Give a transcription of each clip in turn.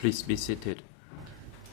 Please be seated.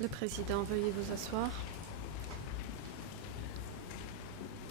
Le président, veuillez vous asseoir.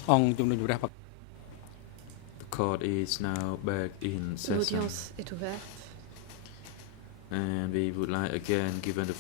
អង្គជំនុំជម្រះ The court is now back in session, L'audience est ouverte. and we would like again give the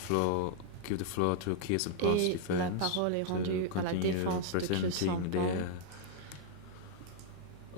floor to Kears and Post Et la Defense parole est rendue to à la continue défense de Kears presenting and their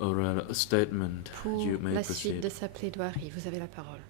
oral statement. Pour You may la suite proceed. de sa plaidoirie, vous avez la parole.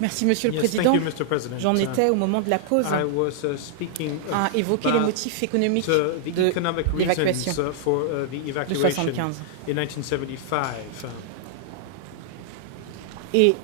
Merci, Monsieur le Yes, Président. thank you, Mr. President. J'en étais au moment de la pause I was speaking à évoquer les about motifs économiques the de economic l'évacuation reasons for the de evacuation 75. in 1975. Et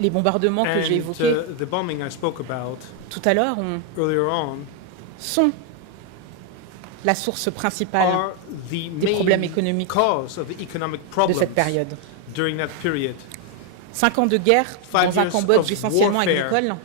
les bombardements que j'ai And évoqués the bombing I spoke about tout à l'heure earlier on sont la source principale are the des problèmes main économiques cause of the economic de problems cette période. during that period. 5 ans de guerre 5 dans un years Cambodge of essentiellement warfare agricole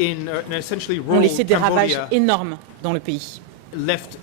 In an essentially ont rural laissé des ravages Cambodia énormes dans le pays. left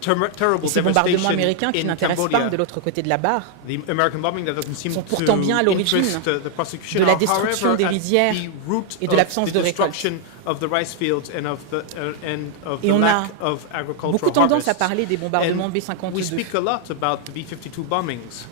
terrible Et ces bombardements devastation américains qui in n'intéressent pas Cambodia. de l'autre côté de la barre The American bombing that doesn't seem sont to pourtant bien à l'origine interest the prosecution de la are, destruction however, des at rizières the root et de of l'absence the de récolte. destruction of the rice fields and of Et the on a lack of agricultural beaucoup tendance à harvests. parler des bombardements And we B-52, speak a lot about the B-52 bombings,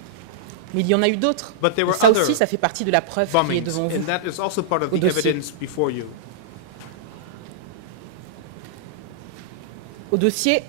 mais il y en a eu d'autres. but there Et were ça other aussi, ça fait partie de la preuve qui est bombings, devant vous. and that is also part of au the dossier. evidence before you. Au dossier,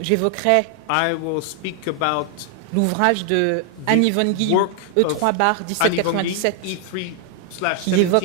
j'évoquerai I will speak about l'ouvrage de Annie Von Guy, work Annie Von Guy, 1797, E3/1797, évoque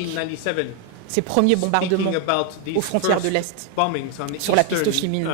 ses premiers bombardements speaking about these aux frontières de first l'Est, bombings on the sur la eastern, piste Ho Chi Minh.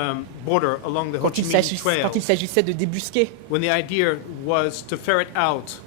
border along the Ho quand Chi il Minh Trail, s'agissait de débusquer when the idea was to ferret out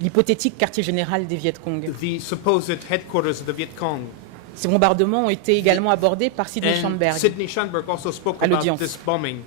l'hypothétique quartier général des Viet Cong. the supposed headquarters of the Viet Cong. Ces bombardements ont été également abordés par Sidney And Schanberg. Sidney Schanberg also spoke à about l'audience. this bombing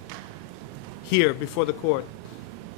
here before the court.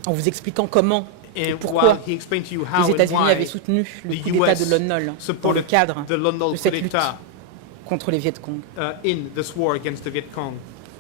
En vous expliquant comment et And pourquoi while he explained to you how les and États-Unis why avaient soutenu le the coup d'État US de Lon Nol dans le supported cadre the Lon Nol de coup cette lutte d'État contre les Viet Cong. in this war against the Viet Cong.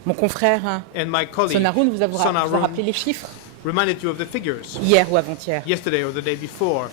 Mon confrère And my colleague Sonaroun vous a Sonaroun rappelé les chiffres reminded you of the figures hier ou avant-hier. yesterday or the day before,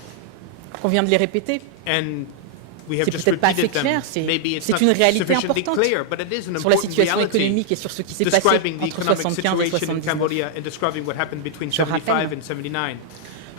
On vient de les répéter. and we have C'est just peut-être pas assez repeated them. clair, Maybe it's c'est not une réalité sufficiently importante clear, but it is an sur la important situation reality économique et sur ce qui s'est passé describing the entre economic 75 et situation in 79. Cambodia and describing what happened between Je rappelle 75 and 79.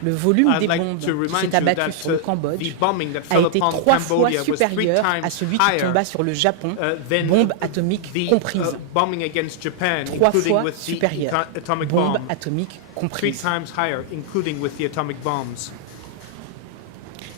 Le volume I'd des like bombes to qui remind s'est you abattu that sur le Cambodge the bombing that a fell été upon 3 fois Cambodia was 3 supérieur à times celui qui higher tomba sur le Japon, than bombe atomique the comprise. bombing against Japan, 3 including fois with the supérieur, atomic bombe bomb. atomique 3 comprise. times higher, including with the atomic bombs.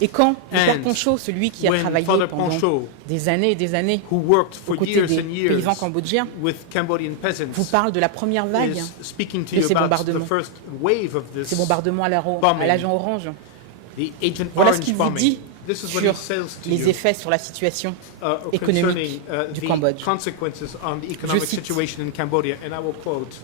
Et quand le And Père Poncho, celui qui a when travaillé Father pendant Poncho, des années et des années who worked aux for côtés years des and years paysans cambodgiens, with Cambodian vous peasants, parle de la première vague, is speaking to de you ces about the bombardements. first wave of ces this bombardements à bombing. l'agent orange. the Agent Voilà ce Orange qu'il vous bombing. dit This is what sur he says to les you effets sur la situation concerning économique du the Cambodge. consequences on the economic cite. situation in Cambodia, and I will quote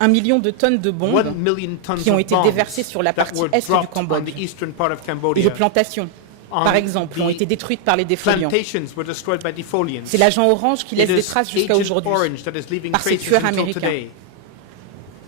1 million de tonnes de 1 bombes million tons qui ont of été bombs déversées sur la that partie were est du dropped on Cambodge. the eastern part of Et Cambodia. les plantations, On par exemple, ont the été détruites par les défoliants. Plantations were destroyed by defoliants. C'est l'agent orange qui laisse It des is traces jusqu'à Agent aujourd'hui. Orange that is leaving par ces traces tueurs until américains. today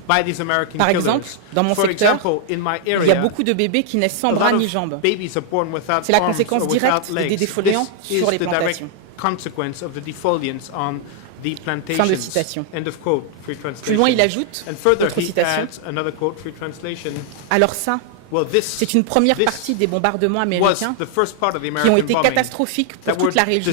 by these American Par killers. exemple, dans mon For secteur, example, in my Il y a area, beaucoup de bébés qui naissent sans a bras lot ni of jambes. babies are born without C'est la arms conséquence or without directe des legs. défoliants This sur is les the direct plantations. consequence of the defoliants on the plantations. Fin de citation. End of quote. Free translation. Plus loin, il ajoute, And further, autre he citation, adds another quote. Free translation. alors ça, Well, this c'est une première this partie des bombardements was américains the first part of the qui ont American été bombing catastrophiques pour that were toute la région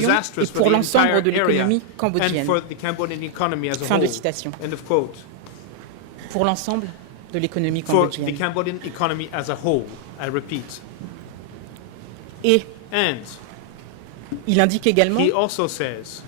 disastrous et for pour the l'ensemble entire de l'économie area and cambodgienne. for the Cambodian economy as a Fin de whole. citation. End of quote. Pour l'ensemble de l'économie For the cambodgienne. Cambodian economy as a whole, I repeat. Et And il indique également, he also says,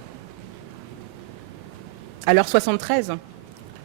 à l'heure 73,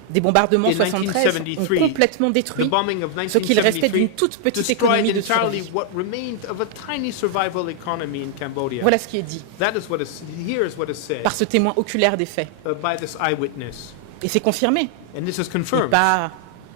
des bombardements in 73 ont 1973, complètement the détruit bombing of ce qu'il restait 1973 d'une toute petite destroyed économie de entirely survie. what remained of a tiny survival economy in Cambodia. Voilà ce qui est dit That is what is, here is what is said par ce témoin oculaire des faits. by this eyewitness. Et c'est confirmé, And this is et confirmed. pas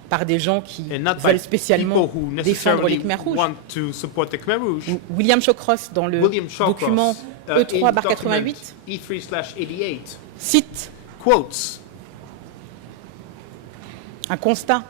par des gens qui And not by veulent spécialement people who défendre les necessarily Khmers rouges. want to support the Khmer Rouge. William Shawcross, dans le William Shawcross, document in E3/88, document E3/88, cite quotes un constat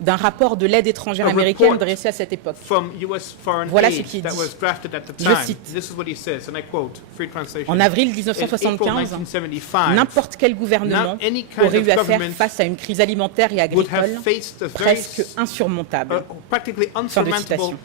d'un rapport de l'aide étrangère A américaine report dressé à cette époque. from US foreign Voilà ce aid qui est that dit. was drafted at the Je time. cite. This is what he says, and I quote, free translation. En avril In April 1975, 1975, n'importe quel gouvernement Now, any kind aurait of eu à faire government face à une crise alimentaire et would have agricole faced a very presque insurmontable. practically Fin de unsurmountable citation.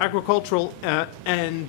agricultural and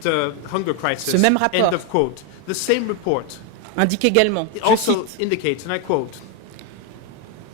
hunger crisis. Ce même rapport End of quote. The same report Indique également, je also cite, indicates, and I quote,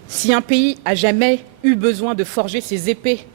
si un pays a jamais eu besoin de forger ses épées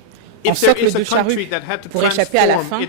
en if there socle is a de charrue country that had to pour échapper à la transform faim,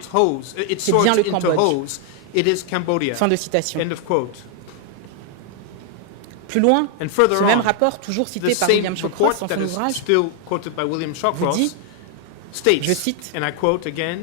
its c'est bien swords le into Cambodge. hoes, it is Cambodia. fin de citation. End of quote. Plus loin, And further ce même on, rapport, toujours cité the par same William report Shawcross dans that son is ouvrage, still quoted by William Shawcross dit, states, je cite, and I quote again,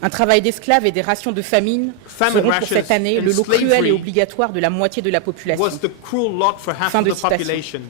un travail d'esclave et des rations de famine Famine seront pour rations cette année and le lot cruel slavery et obligatoire de la moitié de la population. was the cruel lot for half Fin of de the citation. population.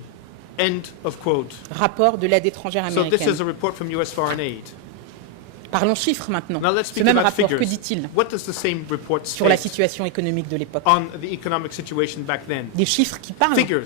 End of quote. Rapport de l'aide étrangère So this is américaine. a report from US foreign aid. Parlons chiffres maintenant. Now let's Ce speak même about rapport, que figures. dit-il What does the same report sur la state situation économique de l'époque? on the economic situation back then? Des chiffres qui parlent, Figures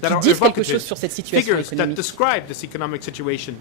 that qui are disent quelque evocative. chose sur cette situation Figures that économique. describe this economic situation.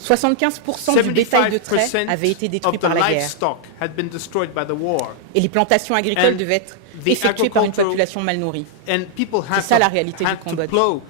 75% du bétail de trait 75% avait été détruit of the par la guerre livestock had been destroyed by the war, et les plantations agricoles And devaient être the effectuées par une agricultural- population mal nourrie. and people had ça, la réalité du had to Cambodge plow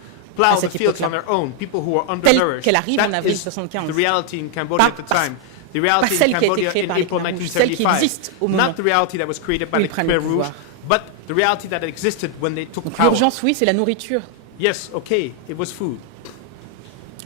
à the cette fields époque-là. on their own. People who were Telle undernourished. qu'elle arrive en That avril is 75. the reality in Cambodia at the time. The reality Pas celle in qui a été Cambodia créée in par les April Khmer Rouges, celle qui 1975. existe au moment Not the reality that was created où by ils the prennent Khmer le Rouge, pouvoir. but the reality that existed when they took Donc power. l'urgence, oui, c'est la nourriture. Yes, okay, it was food.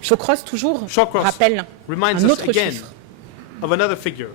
Shawcross, toujours, Shawcross rappelle reminds un us autre again chiffre. of another figure.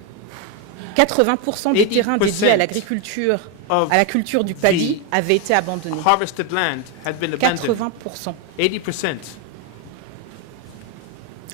80% des terrains dédiés à 80% l'agriculture, of à la culture du paddy, avaient été abandonnés. Harvested land had been abandoned. 80%. 80%.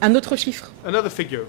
Un autre chiffre. Another figure.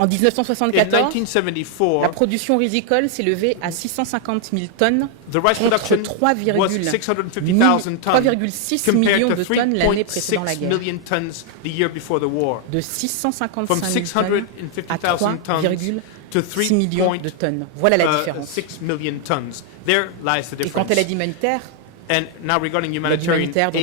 En In 1974, la 1974, production rizicole s'est levée à 650 000 tonnes the rice contre production was 650,000 tonnes 3,6 millions compared de to tonnes l'année précédant la 3.6 guerre. million tons the year before the war. De From 655 000 tonnes à 650,000 tons to 3,6 millions de tonnes. Voilà la différence. 3.6 million tons. There lies the Et quant difference. à l'aide humanitaire, And now regarding l'aide humanitarian humanitaire dont on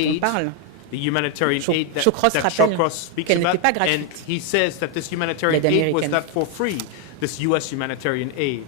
aid, parle, the humanitarian aid that Shawcross rappelle Shawcross speaks qu'elle n'était about, pas and gratuite. he says that this humanitarian L'aide aid was américaine. not for free, this US humanitarian aid.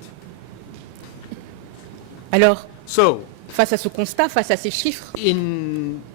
alors, So, face à ce constat, face à ces chiffres,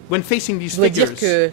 when facing these je dois dire figures, que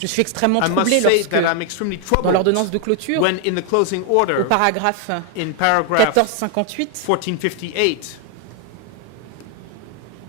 je suis extrêmement I must troublée say lorsque, that I'm extremely dans troubled l'ordonnance de clôture, when in the closing au order, paragraphe in paragraph 1458, 1458,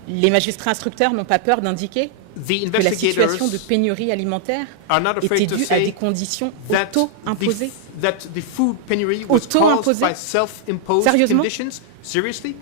les magistrats instructeurs n'ont pas peur d'indiquer the que la situation de investigators pénurie alimentaire are not était afraid to due à des say conditions that auto-imposées. the food penury was caused Auto-imposé? by self-imposed Sérieusement? conditions. Seriously?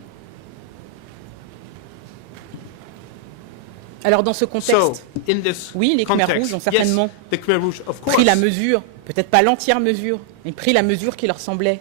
Alors dans ce So, contexte, in this oui, les Khmer context, Rouges ont yes, certainement the Khmer Rouge, of course, pris la mesure, peut-être pas l'entière mesure, mais pris la mesure qui leur semblait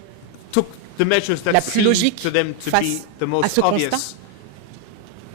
took the measures that la plus seemed logique to them to be face the à most ce obvious, constat.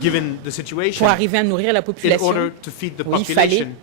given the situation, pour arriver à nourrir la in population. order to feed the Oui, il fallait population.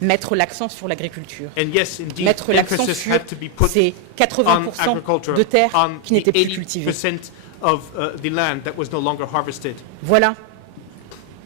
mettre l'accent sur l'agriculture. And yes, indeed, Mettre l'accent emphasis sur had to be put ces on 80% agriculture, de terres on qui n'étaient the plus cultivées. 80% of the land that was no longer harvested. Voilà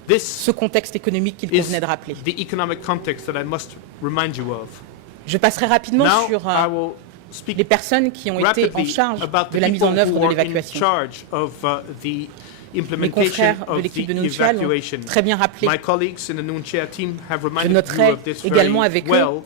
This ce contexte économique qu'il is convenait de rappeler. the economic context that I must remind you of. Je passerai rapidement Now sur I will speak les personnes qui ont été en rapidly charge about de the la mise en people œuvre who de are in l'évacuation. charge of the Mes implementation confrères de of l'équipe the de Nunchia l'ont evacuation. très bien rappelé. My colleagues in the Nunchia team have Je reminded you noterai of this également very avec eux well,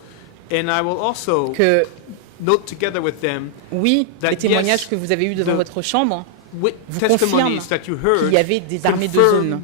and I will also Que note together with them oui, That les témoignages yes, que vous avez eus devant the- votre chambre with vous testimonies confirment that you heard qu'il y avait des armées de confirm zone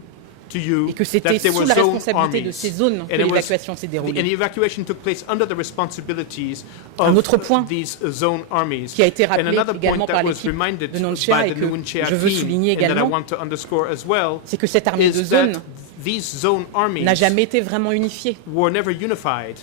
to you et que c'était that there sous were la zone responsabilité de armies. ces zones que And it was- l'évacuation s'est And déroulée. the evacuation took place under the responsibilities Un of autre point these zone armies. qui a été And rappelé another également point par that was l'équipe reminded de Nunchia by et the que Nunchia je veux team, souligner and that I également, want to underscore as well, c'est que cette armée de is zone that these zone armies n'a jamais été vraiment unifiée. were never unified.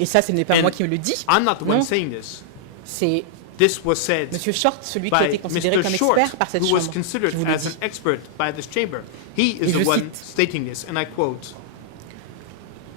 Et ça, ce n'est pas And moi qui me le dis, I'm not the Non. one saying this. c'est This was said M. Short, celui qui a by été considéré Mr. comme Short, expert par cette who was chambre, considered qui vous le as dit. an expert by this chamber. He is Et je the one cite. stating this, and I quote,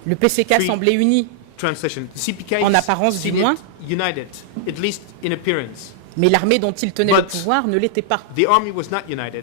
Le PCK Free- semblait uni, translation, CPK En apparence, du seemed moins. united, at least in appearance. mais l'armée dont il tenait le But- pouvoir ne l'était pas. The army was not united.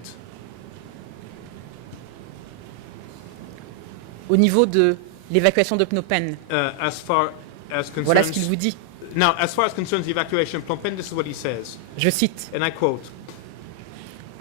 au niveau de l'évacuation de Phnom Penh. As far as Voilà ce qu'il concerns vous dit. now, as far as concerns the evacuation of Phnom Penh, this is what he says, Je cite, and I quote: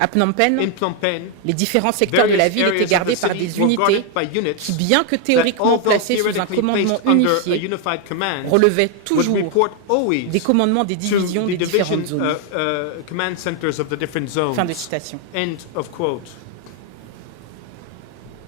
à Phnom Penh, in Phnom Penh, les différents secteurs de various la ville areas étaient of gardés the par city des were unités guarded by qui, units bien que that, théoriquement although placées sous un theoretically commandement placed under a unifié, unified command, relevaient would toujours report always des commandements des to divisions the des différentes division zones. command centers of the different zones. Fin de citation. End of quote.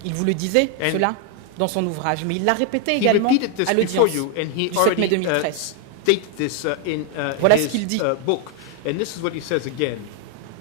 Il vous le disait, And- cela, dans son ouvrage, mais il l'a répété He également repeated this à before l'audience you, and he du 7 mai already 2013. stated this in Voilà ce his qu'il dit. book. And this is what he says again,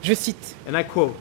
Je cite, and I quote: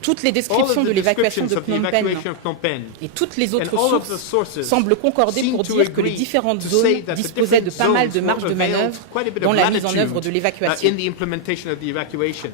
toutes les all of descriptions the de l'évacuation descriptions de of the Phnom Penh evacuation of Phnom Penh et toutes les and autres all of the sources sources semblent concorder seem pour to dire que les agree différentes to zones say that the disposaient de different pas mal de zones marge de were availed manœuvre quite a bit dans of la mise en latitude, œuvre de l'évacuation. in the implementation of the evacuation.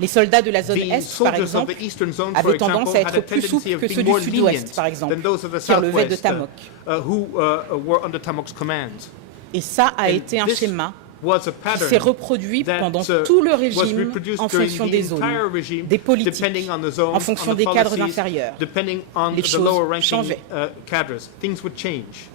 Les soldats de la zone The Est, par soldiers of exemple, the eastern zone, for avaient tendance example, à had a être plus tendency souples of que being ceux du more Sud-Ouest, lenient par exemple, than those of the qui relevaient de southwest, Tamok. who were under Tamok's command. Et ça a And été un this schéma was a qui pattern s'est reproduit that, pendant uh, tout le was régime reproduced en during fonction the des zones, entire regime, des politiques, depending on the zones, en fonction on the des cadres policies, inférieurs. depending on Les the choses lower ranking changeaient. cadres. Things would change.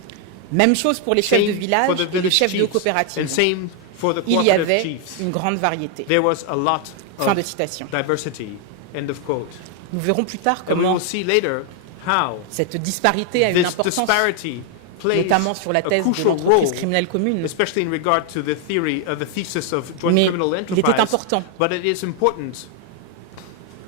Même chose pour les chefs de Same for village the et les village chefs de chiefs, and coopératives. same for the Il y cooperative avait chiefs. une grande variété. There was a lot Fin de of citation. diversity. End of quote. Nous verrons plus tard And we comment will see later how cette disparité a une this importance, disparity plays notamment sur la a thèse de crucial l'entreprise role, criminelle commune. especially in regard to the theory of the thesis of joint Mais criminal il était enterprise. important But it is important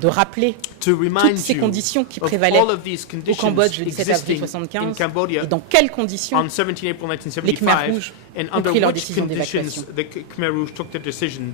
de rappeler to remind toutes ces you conditions qui of prévalaient all of these au conditions Cambodge le 17 avril existing in 1975 Cambodia et dans quelles conditions on 17 April les Khmers 1975 rouges and ont under pris leur which décision conditions d'évacuation. the Khmer Rouge took the decision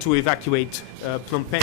to evacuate Phnom Penh.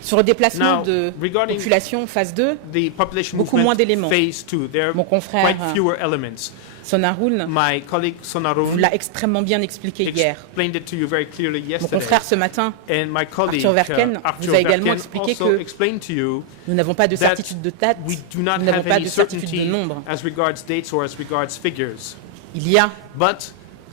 sur le déplacement Now, de regarding population phase 2. The population Beaucoup moins movement d'éléments. phase 2, there are Mon confrère, quite fewer elements. Sonaroun My colleague vous Sonarun l'a extrêmement bien expliqué hier. explained it to you very clearly Mon yesterday. confrère ce matin, And my colleague Arthur Verken Arthur vous a également Verken expliqué also que explained to you nous n'avons pas de that certitude de date, we do not nous n'avons have pas any de certitude certainty de nombre. as regards dates or as regards figures. Il y a But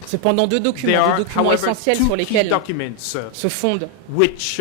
cependant deux there documents, are, deux documents however, essentiels two sur key lesquels documents se fonde which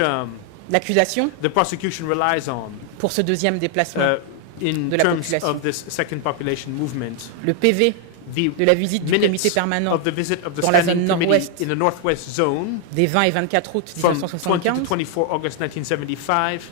l'accusation the prosecution relies on pour ce deuxième déplacement. in de la terms population. of this second population movement. Le PV The de la visite du comité minutes permanent of the visit of the dans la standing zone committee nord-ouest in the northwest zone des 20 et 24 août from 20 to 1975, 24 August 1975,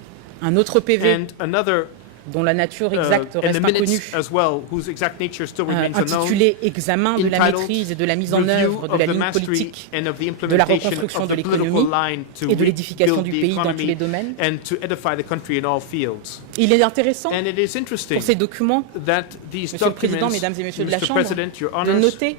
un autre PV and another dont la nature exacte in reste the inconnue, minutes as well, whose exact nature still remains unknown, intitulé Examen de la entitled maîtrise et de la mise en Review œuvre de of la the ligne mastery politique and of the la implementation reconstruction of de the political l'économie line to et de l'édification rebuild du the pays dans tous economy les domaines. and to edify the country in all fields. Il est intéressant And it is interesting pour ces documents that these Monsieur le Président, documents, Mesdames et Messieurs de la Mr. Chambre, President, Your de Honors, noter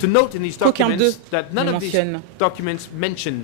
to note in these qu'aucun documents d'eux that none ne of these mentionne documents mention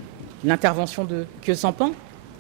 l'intervention de Khieu Sampan.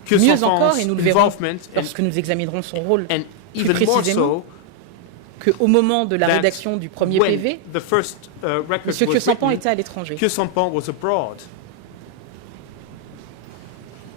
Khieu Mieux Samphan's encore, et nous le verrons involvement, lorsque nous examinerons son rôle, and plus even more précisément, so, qu'au moment de la that rédaction du premier when PV, the first record M. Khieu was Sampan written, était à l'étranger. Khieu Sampan was abroad.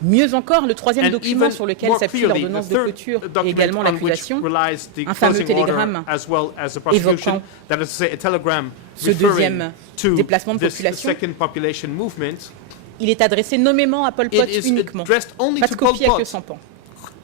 Mieux encore, le troisième And document even sur lequel more s'appuie clearly, l'ordonnance the de third clôture et document également on which l'accusation, relies the un fameux closing order télégramme as well as the prosecution, évoquant that is to say a telegram ce referring deuxième to déplacement de this population. second population movement. il est adressé nommément à Pol Pot It is uniquement. addressed only Pas to de Pol copie à Khieu Pot. Sampan.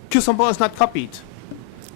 Khieu Sampan is not copied.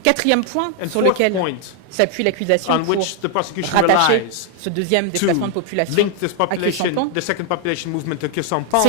Quatrième point And sur fourth lequel point s'appuie l'accusation on pour which the prosecution rattacher relies ce deuxième déplacement de to population link this à Khieu population, Sampan, the second population movement to Khieu c'est Sampan,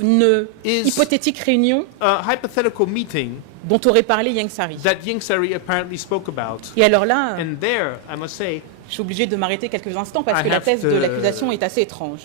une is hypothétique réunion a hypothetical meeting dont aurait parlé Yang Sari. that Yang Sari apparently spoke about. Et alors là, And there, I must say, je suis obligée de m'arrêter quelques instants parce I que la have thèse de to l'accusation est assez étrange.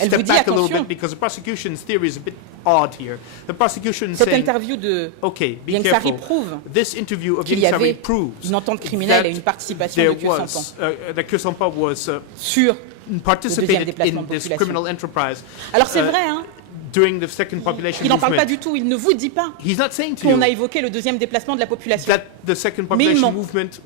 Elle vous step dit back a little attention, bit because the prosecution's theory is a bit odd here. The prosecution cette saying, interview de okay, be Yang Sari careful. prouve This interview of qu'il y Yang Sari avait proves une entente criminelle et une participation de there Khieu Sampan that Khieu Sampan was sur. participated déplacement in de this population. criminal enterprise Alors c'est Euh, vrai, hein, during the second population il n'en parle pas movement. du tout, il ne vous dit pas He's not saying to qu'on a you évoqué le deuxième déplacement de la population. that the second Mais il population ment. movement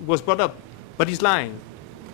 was brought up, but he's lying.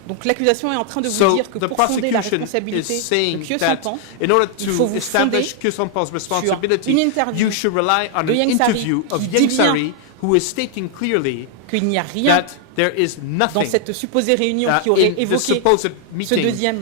Donc l'accusation est en train de vous So dire que the pour fonder la prosecution is responsabilité de saying Khieu that Sampan, in order il faut to vous establish fonder Khieu Sampan's responsibility, une interview you should rely on de an Yang Sari interview of qui dit Yang bien Sari, who is stating clearly qu'il n'y a rien that there is dans nothing cette supposée réunion qui in aurait the évoqué supposed ce meeting deuxième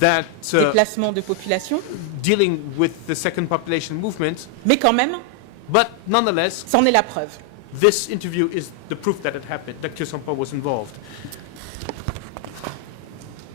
that déplacement de population, dealing with the second population movement, mais quand même, but nonetheless, c'en est la preuve. This interview is the proof that it happened, that Khieu Samphan was involved.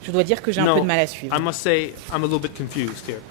Je dois dire que j'ai un peu de mal à suivre. I must say I'm a little bit confused here.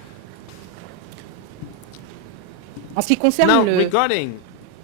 En ce qui concerne Now, regarding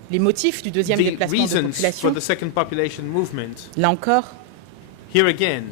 les motifs du deuxième the déplacement de reasons population, for the second population movement, là encore, here again,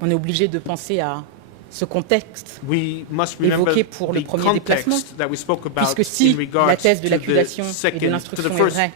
on est obligé de penser à ce contexte, we must remember évoqué pour le the premier déplacement, context that we spoke about puisque in si regards la thèse de to l'accusation the et de second, to l'instruction the est first vraie,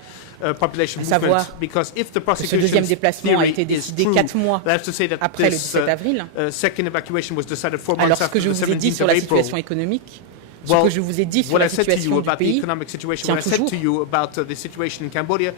population à movement, savoir because if the que ce deuxième prosecution's déplacement a été theory is décidé true, 4 mois I have to say that après le this 17 avril, second evacuation was decided 4 months alors ce after que je the vous ai dit 17th sur of la April. situation économique, ce Well, que je vous ai dit sur What la I said to you situation du about the pays, economic situation, tient what I said toujours. to you about the situation in Cambodia,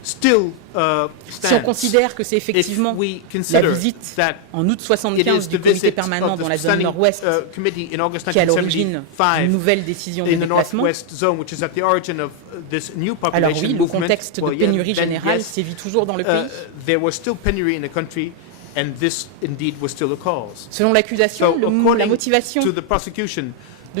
still Si on stands. considère que c'est If effectivement we la consider visite that en août it 75 is du the comité visit permanent of dans the la zone standing nord-ouest committee in August qui est à l'origine d'une 1975 nouvelle décision de in the déplacement, northwest zone, which is at the origin of this new alors population oui, le movement. contexte de Well, yeah, pénurie then générale yes, sévit toujours dans le pays. there was still penury in the country, and this indeed was still a cause. Selon l'accusation, So, la according motivation to the prosecution, de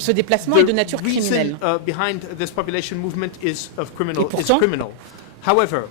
ce déplacement est de nature the criminelle. reason behind this population movement is Et pourtant, criminal. However,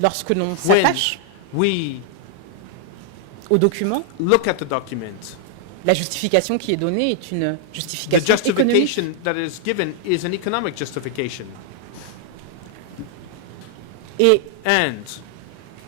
lorsque l'on when s'attache we aux documents, look at the document, la justification qui est donnée est une the justification économique. justification that is given is an economic justification. Et And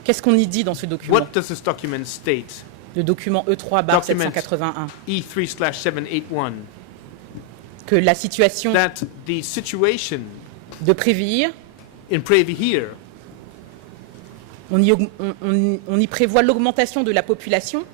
qu'est-ce qu'on y dit dans ce document? what does this document state? Le document Document E3/781, E3/781, que la situation that the situation de Prévire, in Privy here, on y prévoit l'augmentation de la population.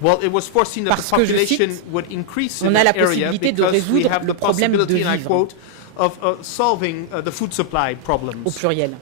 well, it was foreseen that the Parce que, je population cite, would increase on in a la that area possibilité de because we résoudre have le the problème de possibility, and I vivre. quote, of solving the food supply Au problems. pluriel.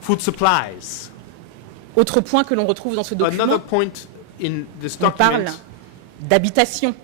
Food supplies. Autre point que l'on retrouve dans ce Another document, point in this on parle document d'habitation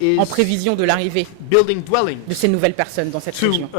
is en prévision de l'arrivée building dwellings de ces nouvelles personnes dans cette to région.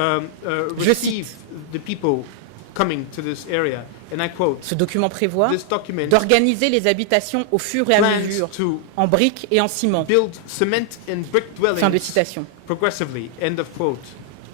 Je receive cite. the people coming to this area. And I quote, Ce document prévoit this document d'organiser les habitations au fur et à plans mesure, to en briques et en ciment. build cement and brick Fin de dwellings citation. progressively. End of quote.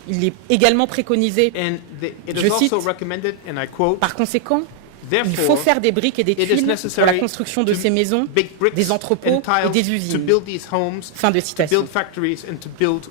Il est également préconisé, And it Je is cite, also recommended, and I quote, par conséquent, il faut therefore, faire des briques et des it is tuiles pour la necessary construction de to ces maisons, big bricks des entrepôts and tiles et des to usines. build these homes, Fin de to citation. build factories, and to build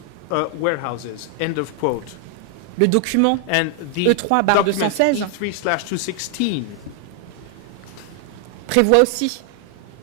warehouses. End of quote. Le document And the document E3/216 E3/216 prévoit aussi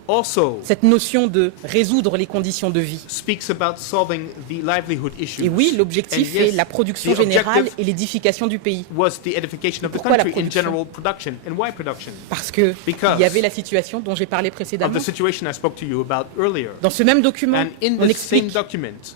also cette notion de résoudre les conditions de vie. speaks about solving the livelihood issues. Et oui, l'objectif And yes, est la production the générale objective et l'édification du pays. was the edification of the Pourquoi la country in production? general production. And why production? Parce que Because il y avait la situation dont j'ai parlé Of précédemment. the situation I spoke to you about earlier. Dans ce même document, And in on the same explique document,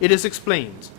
it is explained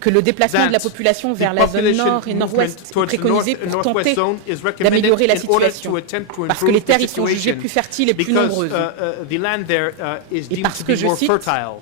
que le déplacement de la that population the vers la zone population nord et movement nord-ouest est towards the préconisé north and pour northwest tenter zone is recommended d'améliorer la in order situation. to attempt to Parce que les improve terres the y sont jugées situation plus fertiles et plus because nombreuses. the land there is Et deemed parce to que, be je more cite, fertile.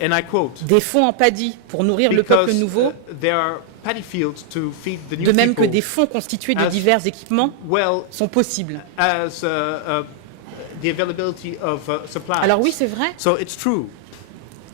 And I quote, Des fonds en paddy pour nourrir le peuple because nouveau, there are paddy fields to feed the new de même que people, des fonds constitués de as divers équipements well sont possibles. as the availability of supplies. Alors oui, c'est vrai, So it's true,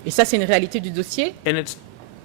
et ça c'est une réalité du dossier, and it's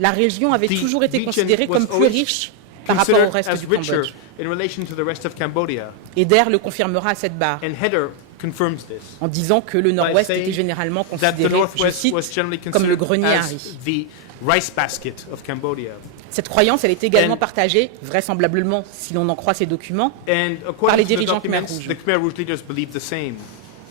la région avait The toujours été region considérée was comme plus always riche par rapport au considered reste as du richer Cambodge. in relation to the rest of Cambodia. Et Der le confirmera à cette barre, And Heather confirms this. en disant que le nord-ouest saying était généralement That the considéré, je Northwest cite, was generally comme le considered grenier à as riz. the rice basket of Cambodia. Cette croyance, elle est également And- partagée, vraisemblablement, si l'on en croit ces documents, And Par les according to the dirigeants Khmer documents, Rouge. the Khmer Rouge leaders believe the same.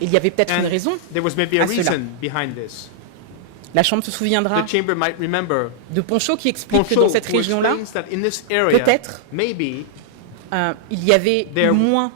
il y avait peut-être And une raison. there was maybe a à cela. reason behind this. La Chambre se souviendra The chamber might remember de Poncho qui explique que Poncho, dans cette who région-là, explains that in this area, peut-être, maybe il y avait There moins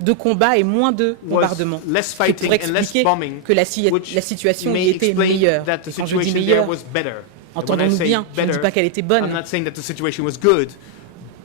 de combats et moins de was bombardements. less Ce qui fighting pourrait and less expliquer bombing, que la which situation may y était explain meilleure. that the Et quand je dis situation there meilleure, was better. And when I entendons-nous say bien, je ne dis better, pas qu'elle était I'm bonne, not saying that the situation was good,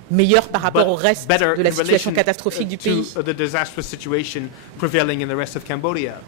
meilleure par rapport but au reste better de la in situation relation catastrophique du pays. to the disastrous situation prevailing in the rest of Cambodia.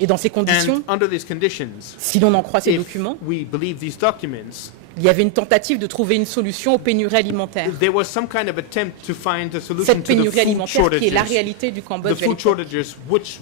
Et dans ces conditions, And under these conditions, si l'on en croit ces if documents, we believe these documents, il y avait une tentative de trouver une solution aux pénuries alimentaires. there was some kind of attempt to find a solution Cette to the pénurie food alimentaire qui est la shortages, réalité du the Cambodge. à food l'époque. shortages which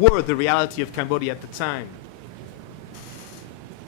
were the reality of Cambodia at the time.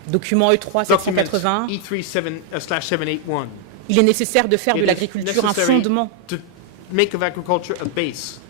Document E3 Document 781. E3/781. Il est nécessaire de faire It de is l'agriculture un necessary fondement. to make of agriculture a base.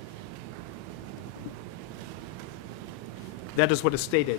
That is what is stated.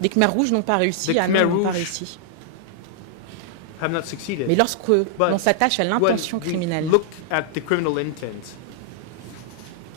Les Khmers rouges n'ont pas réussi, Les à Khmers n'ont pas rouges réussi. Have not succeeded. Mais lorsque l'on s'attache à When l'intention we criminelle, look at the criminal intent,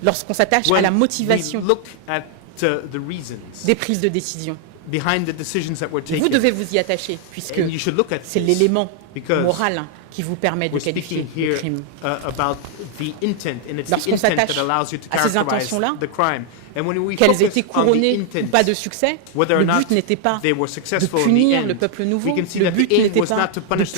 lorsqu'on s'attache à when la we motivation look at the reasons des prises de décision, behind the decisions that were vous taken, devez vous y attacher, puisque and you should look at c'est this, l'élément because moral qui vous permet de we're qualifier speaking le here crime. about the intent, and it's the Lorsqu'on intent s'attache that allows you to à ces characterize intentions-là, the crime. And when we Qu'elles focus étaient on the couronnées ou intent, pas de succès, whether or le not but n'était pas they were de successful in the punir end, le peuple nouveau, we can see le that the but aim n'était was pas not to de punish the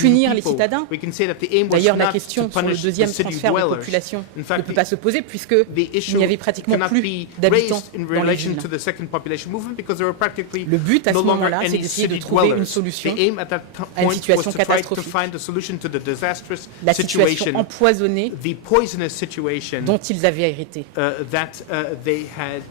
punir new les people. citadins. We can say that the aim was D'ailleurs, la not question to sur le punish the deuxième city transfert de dwellers. population In ne fact, peut pas se poser puisque the il issue n'y avait pratiquement cannot plus be d'habitants raised in dans les relation villes. to the second population movement because there were practically Le but à no ce longer moment-là, c'est any d'essayer de city trouver une dwellers. solution The aim at that à une point was situation to try to catastrophique. find a solution to the disastrous La situation situation, empoisonnée the poisonous situation dont ils avaient hérité. that they had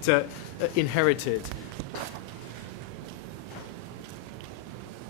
inherited.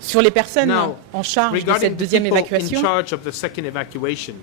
Sur les personnes Now, en charge de regarding cette the deuxième people in évacuation, charge of the second evacuation,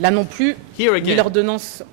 là non plus, here ni again, l'ordonnance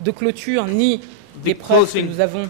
de clôture, ni the les preuves que closing nous avons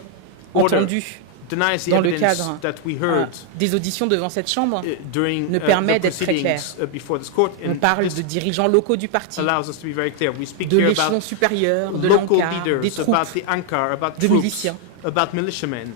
order entendues denies the dans le evidence cadre that we heard des auditions devant cette Chambre, during ne permet the d'être très clair. proceedings before this court. on And parle this de dirigeants locaux du parti, allows us to be very clear. We speak de here l'échelon about supérieur, de local l'ANCAR, des leaders, troupes, about the Ankar, about de troops, miliciens. about militiamen.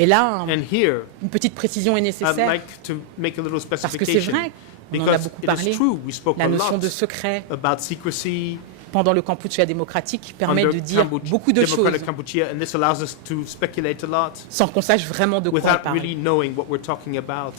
Et là, And here, une petite précision est I'd nécessaire, like to make a little parce que c'est specification. vrai, on en a Because beaucoup it parlé, is true, we spoke la a notion lot de secret about secrecy pendant le Kampuchea démocratique permet under de dire beaucoup de choses Democratic Kampuchea, and this allows us to speculate a lot sans qu'on sache vraiment de quoi on without parle. really knowing what we're talking about.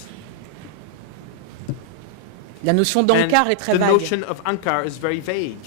La notion And d'Ankar est très the vague. notion of Ankar is very vague.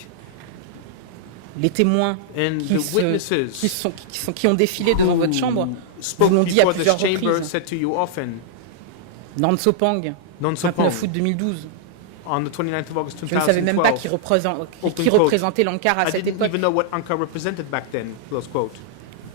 Les témoins And qui, the witnesses qui ont défilé devant votre chambre spoke vous l'ont dit à before this plusieurs chamber reprises. said to you often, Nan Sopang, Non Sopong, 29 août 2012. on the 29th of August Je ne savais même pas 2012. qui représentait l'Ankar à I cette didn't époque. even know what Ankar represented back then, close quote.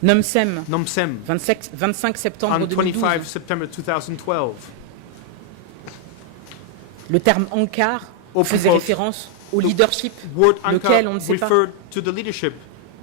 Nomsem, Nomsem, 25 septembre on 2012. 25 September 2012. Le terme Ankar Open faisait quote. référence au leadership, Word lequel on Ankar ne sait pas. referred to the leadership,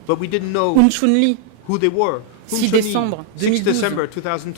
but we didn't know Un Chunli, who they were. 6 Hun Chun-li, décembre 6 2012. December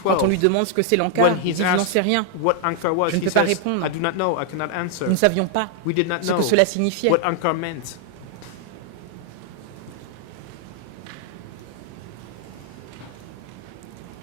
quand on lui 2012. demande ce que c'est l'Ankar, When il he's dit « je n'en asked sais rien what Ankar was, Je ne he peux pas says, répondre. I do not know, I cannot ». answer. Nous ne savions pas We did not ce know que cela signifiait. what Ankar meant.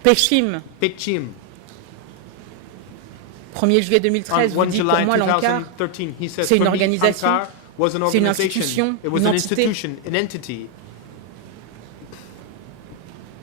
Pechim, Pechim, 1er juillet on 2013, vous 1 dit July pour moi l'Ankar, 2013, he says, c'est une for me, organisation, Ankar was an c'est une organization. institution, It was une an entité. institution, an entity,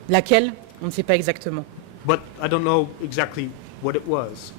laquelle on ne sait pas exactement. but I don't know exactly what it was.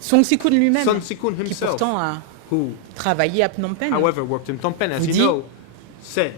Song Sikun lui-même, Sun Sikun qui himself, pourtant a who, travaillé à Phnom Penh, however, worked in Phnom Penh, as vous you dit, know, said,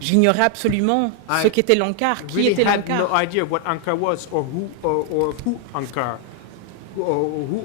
j'ignorais absolument I ce qu'était l'Ankar, qui really était had no l'Ankar. idea what Ankar was or who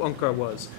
Ankar was.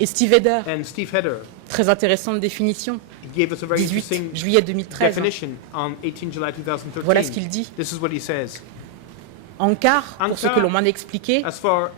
Et Steve Heder, And Steve Heder, très intéressante définition, he gave us a very 18 interesting juillet 2013. definition on 18 July 2013. Voilà ce qu'il dit. This is what he says. Ankar, pour ce Ankar, que l'on m'en a expliqué, As far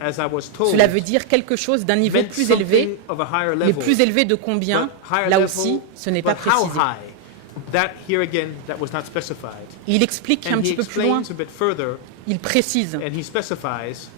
as I was told, cela veut dire quelque chose d'un niveau meant plus élevé, something of a higher mais level. plus élevé de combien, But higher là level, aussi, ce n'est pas but how précisé. high? That here again, that was not specified. Il explique un And he petit peu plus loin, explains a bit further, il précise, and he specifies,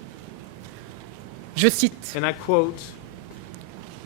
je cite, and I quote,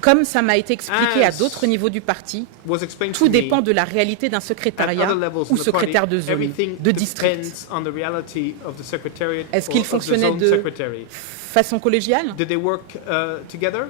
comme ça m'a été expliqué à As d'autres niveaux du parti, was explained tout to me dépend de la réalité d'un at secrétariat other levels ou in the party, secrétaire de zone, everything de district, depends on the reality of the secretariat Est-ce or qu'il of the fonctionnait zone de- secretary. façon collégiale. Did they work together?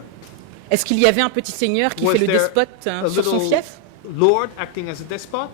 Est-ce qu'il y avait un petit seigneur qui Was fait le there despote a sur son little fief? Lord acting as a despot?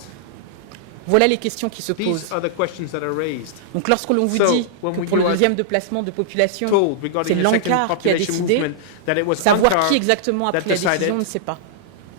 Voilà les questions qui se These posent. are the questions that are raised. Donc lorsque l'on vous So, dit when que we pour le are deuxième déplacement de population, Told c'est regarding the second l'Ankar qui a population décidé, movement that it was savoir Ankar, qui exactement a that pris la decided. décision, on ne sait pas.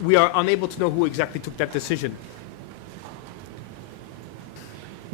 we are unable to know who exactly took that decision.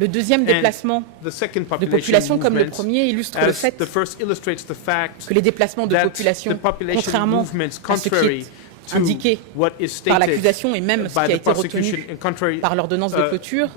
Le deuxième déplacement The second de population, population comme le movement, premier, illustre le as fait the first illustrates the fact que les déplacements de that population, the population contrairement movements, à ce qui contrary est indiqué what is par stated l'accusation et même ce qui by a the été prosecution retenu and contrary par l'ordonnance de clôture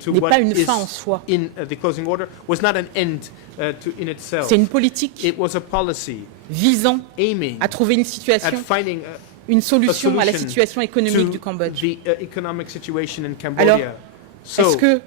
to n'est what pas une is fin en soi. in the closing order was not an end in itself. C'est une politique It was a policy visant aiming à trouver une at situation, finding une solution à la solution situation économique to du Cambodge. the economic situation in Alors, Cambodia. Est-ce So, que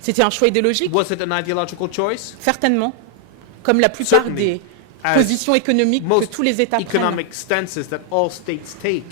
c'était un choix idéologique? was it an ideological choice? Certainement, comme la plupart Certainly, des as positions économiques que most tous les États prennent. economic stances that all states take.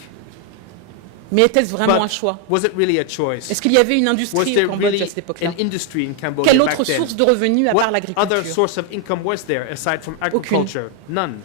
Mais était-ce vraiment un But choix? was it really a choice? Est-ce qu'il y avait une Was industrie au there Cambodge really à cette époque-là? an industry in Cambodia Quelle back autre then? source de revenus à part What other l'agriculture? source of income was there aside from agriculture? None.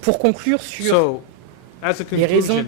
Pour conclure sur So, as a les raisons conclusion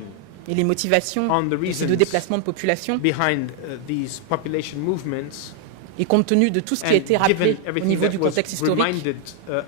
et les motivations on the de ces reasons deux déplacements de population, behind these population movements, et compte tenu de tout ce qui a and été rappelé given au everything niveau that du was contexte historique, reminded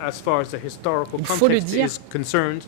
as far as the historical Il faut le context dire. is concerned,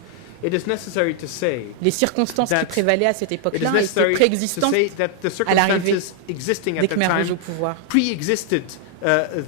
it is necessary to say les circonstances qui that prévalaient à cette it is époque-là étaient necessary to préexistantes say that the à l'arrivée circumstances existing des at the Khmers rouges time au pouvoir. pre-existed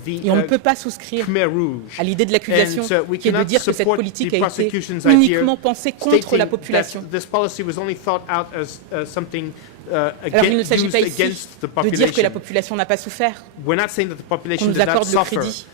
Et on ne peut pas souscrire Khmer Rouge. à l'idée de l'accusation And, we qui est de cannot dire que cette support politique the a été prosecution's idea uniquement pensée contre stating la population. that this policy was only thought out as something Alors il ne s'agit pas ici against the de dire que la population. population n'a pas souffert, We're not saying that the qu'on population nous did not accorde le suffer. crédit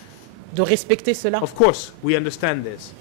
de respecter cela. Of course, we understand this.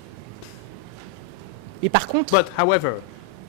Mais par contre, But however,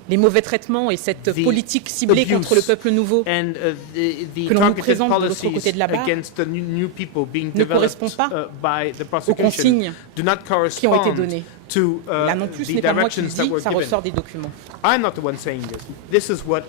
les mauvais traitements et cette The politique ciblée abuse contre le peuple nouveau and the que l'on nous targeted présente de l'autre policies côté de la barre against the new people being ne correspond developed pas by the aux prosecution consignes do not qui ont été correspond données. to Là non plus, ce the n'est pas moi qui le directions that dis, were ça given. ressort des documents. I'm not the one saying this. This is what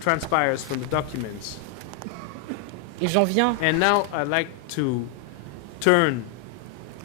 transpires from the documents. Et j'en viens And now I'd like to turn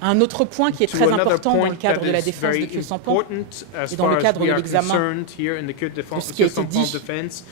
à un autre point qui est to très another important dans point le cadre that de la is défense de very Khieu Sampan, important as et dans le far as cadre we de are l'examen concerned here in the Khieu ce qui a été Sampan dit defense.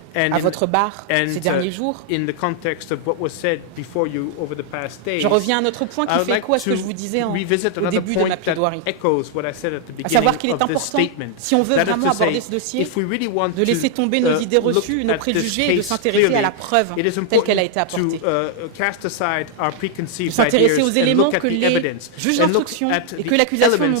And à votre barre and, ces derniers jours. in the context of what was said before you over the past days, Je reviens à un autre point I qui would fait like écho à ce que to je vous disais au revisit another début de point ma that plaidoirie. echoes what I said at the À beginning savoir qu'il est of this important, statement. si on veut That is vraiment to say, aborder ce dossier, if we really want de laisser to, tomber nos idées look reçues, nos at this préjugés et de case s'intéresser à clearly, la preuve it is telle qu'elle a important été apportée. to cast aside our De preconceived s'intéresser ideas aux and éléments look at que the les evidence juges and look d'instruction at et the que l'accusation elements n'ont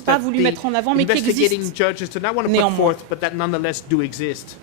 pas that voulu the mettre en avant, mais qui investigating existent. judges do not want to put Néanmoins. forth, but that nonetheless do exist.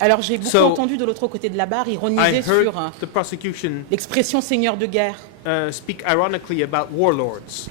Alors j'ai beaucoup So, entendu de l'autre côté de la barre I ironiser heard sur the prosecution l'expression seigneur de guerre. speak ironically about warlords.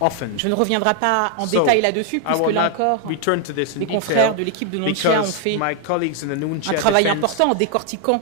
Often. Je ne reviendrai pas en So, détail là-dessus, I puisque will là not encore, return to this in les confrères detail de l'équipe de Nunchia ont because fait my colleagues in the Nunchia un travail defense important en décortiquant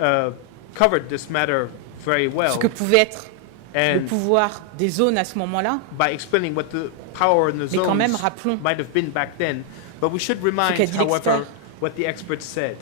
covered this matter very well ce que pouvait être le and pouvoir des zones à ce moment-là. by explaining what the power in the Mais quand même, zones rappelons might have been back then. But we should remind, qu'a dit however, l'expert. what the experts said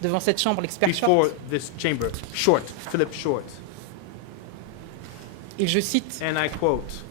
Devant cette chambre, l'expert before Short, this chamber. Short, Philip Short. et je cite, And I quote,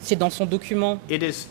c'est dans son document, it is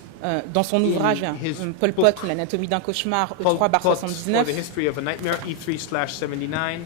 dans son ouvrage his Pol book, Pot ou l'anatomie d'un cauchemar, Pol Pot for the E3/79, History of a Nightmare, E3/79,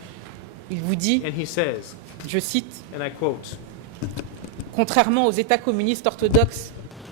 il vous dit, and he says, je cite, and I quote, contrairement aux États communistes orthodoxes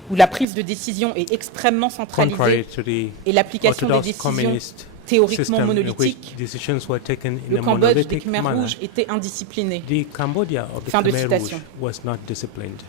où la prise de décision est extrêmement Contrary centralisée to the et l'application des orthodox décisions communist théoriquement system in which monolithiques, decisions were taken in le a Cambodge des monolithic Khmers manner, rouges était indiscipliné. the Cambodia of the Fin de Khmer Rouge citation. was not disciplined.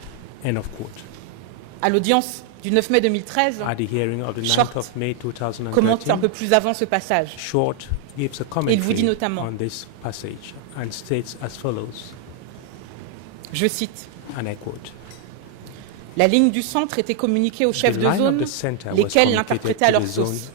End of quote. À l'audience du 9 mai 2013, At the hearing of the 9th Short of May commente un 2013, peu plus avant ce passage. Short gives a Il vous dit commentary notamment, on this passage and states as follows, je cite, and I quote, la ligne du centre était communiquée aux "The chefs de line of zone, the center was lesquels communicated l'interprétaient à to leur the zone sauce.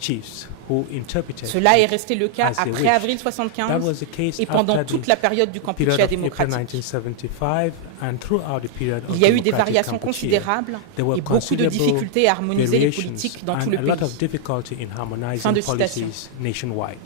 chiefs who interpreted Cela est it resté le cas as they après wished. avril That 75 was the case et pendant after toute the la période du period Kampuchea of April démocratique. 1975 and throughout the period of Il y a eu des democratic variations Kampuchea. considérables There were et beaucoup de considerable difficultés à harmoniser les variations politiques dans tout and le a lot of pays. difficulty in Fin harmonizing de citation. policies nationwide.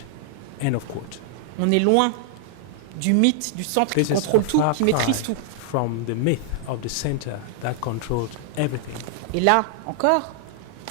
End of quote. On est loin du mythe du centre qui This is contrôle a tout, far qui maîtrise cry tout. from the myth of the center that controlled everything. Et là encore,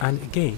And again,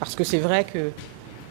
parce que c'est vrai que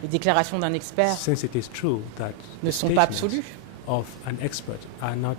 les déclarations d'un expert since it is true that ne the sont pas statements absolues, of an expert are not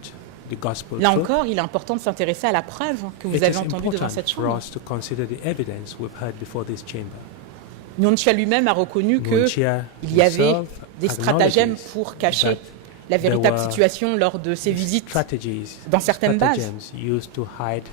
the gospel là truth, encore, il est important de s'intéresser à la preuve que vous it avez is entendue devant important cette for chambre. us to consider the evidence we've heard before this chamber. Nonchia lui-même a reconnu Nonchia qu'il y avait himself des stratagèmes acknowledges pour cacher that la véritable there were situation lors de ses visites strategies, dans certaines bases. stratagems used to hide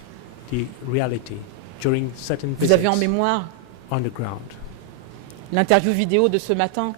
the reality during certain Vous avez en visits mémoire on the ground. l'interview vidéo de ce matin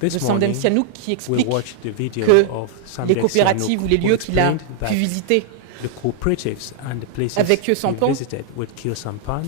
de This Samdem morning, Sihanouk qui we explique watched the video que of les Samdech coopératives Sihanouk ou les who lieux qu'il a explained that pu visiter the cooperatives and the places avec Khieu he Samphan visited with Khieu Samphan,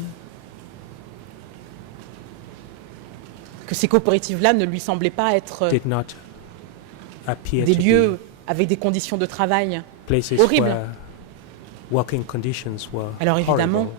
que ces coopératives-là ne lui semblaient pas être did not appear des to lieux avec des conditions de travail. be places horribles. where working conditions were Alors évidemment, horrible.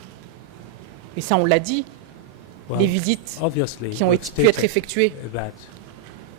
Et ça, on l'a dit, Well, les visites obviously, qui ont we've pu être stated effectuées that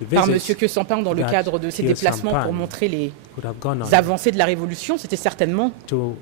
the par visits M. Khieu Samphan dans le that cadre de ses Khieu déplacements Samphan pour montrer les could have gone on avancées de la Révolution, c'était certainement to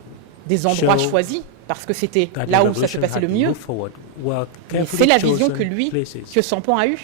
des endroits show choisis, parce que c'était that the là où ça se revolution passait had le mieux. moved forward were Mais carefully c'est la vision chosen que lui, places. Khieu Samphan a eue.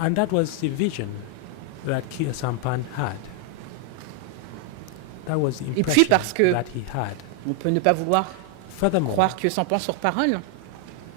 And that was the vision that Khieu Samphan had. That was the Et puis parce impression que that he had. on peut ne pas vouloir Furthermore, croire Khieu Samphan sur parole.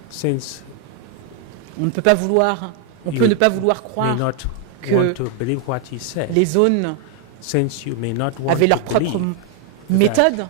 since On ne peut pas vouloir, on you peut ne pas vouloir may croire not que want to believe what he said, les zones since you may not want avaient to leur propre believe méthode,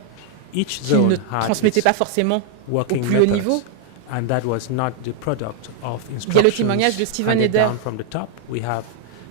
each qu'ils ne zone had transmettaient its pas forcément au working plus haut methods, niveau. and that was not the product of Il y a le instructions témoignage de Stephen handed Heder. down from the top. We have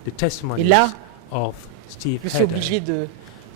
the testimonies Et là, of Steve Je suis Heder. obligée de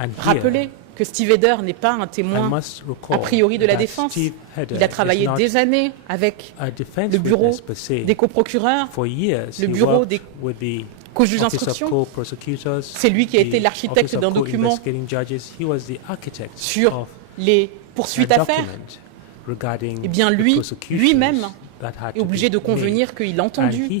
And rappeler que Steve Heder n'est pas un I témoin must recall a priori de la that défense. Steve Heder Il a travaillé is not des années avec a defense le bureau witness per se. des coprocureurs, For years, le he bureau worked des with the co-juges Office of d'instruction. Co-Prosecutors, C'est lui qui a été the l'architecte Office of d'un document Co-Investigating Judges. He was the architect sur of les a poursuites à faire. document regarding Eh bien, the lui, prosecutions lui-même, that had est to obligé be de made. convenir qu'il a And entendu he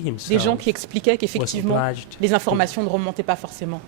des gens himself qui expliquaient was qu'effectivement, obliged les informations ne remontaient pas forcément.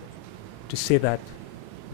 to say that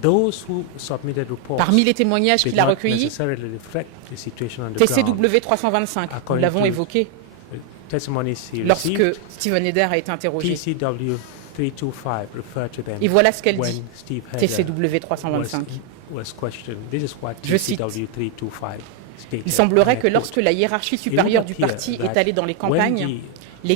those who submitted reports Parmi les témoignages did qu'il a not recueillis, necessarily reflect the situation on the ground. TCW 325, nous According l'avons to évoqué The testimonies he lorsque received, Stephen Heder a été interrogé. TCW 325 referred to them Et voilà ce qu'elle when dit, Steve Heder TCW was, 325. was questioned. This is what Je cite. TCW 325 stated. Il semblerait And I que quote, lorsque la hiérarchie supérieure du parti est allée dans les campagnes, les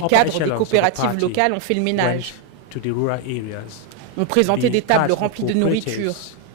cadres des coopératives locales ont fait le ménage, to the rural areas, ont présenté the des tables cast of remplies de cooperatives nourriture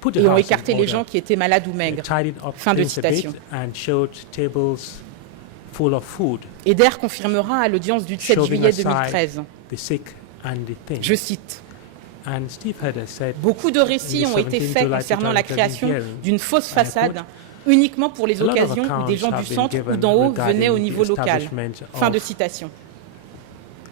put the et ont house in écarté les order, gens qui étaient malades ou maigres. tidied up Fin de things a bit citation. and showed tables full of food, Heder confirmera à l'audience du 7 Shoving juillet aside 2013. the sick and the thin. Je cite, And Steve Heder said, beaucoup de récits ont été faits concernant la création d'une fausse façade uniquement pour les a lot of occasions où accounts des gens du have been centre ou given d'en haut regarding venaient au the niveau local. establishment Fin de of citation.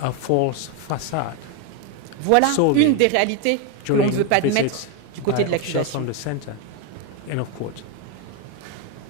a false facade Voilà solely une des réalités que l'on ne during veut pas admettre visits du côté by de officials l'accusation. from the center. End of quote.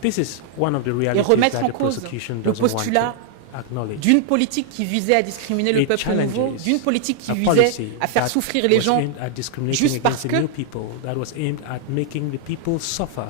This is one of the Et realities remettre that en the cause prosecution le doesn't want postulat to acknowledge. d'une politique qui visait à discriminer le It peuple nouveau, challenges d'une politique qui a visait policy à faire that souffrir les was gens aimed at discriminating juste against parce the que- new people, that was aimed at making the people suffer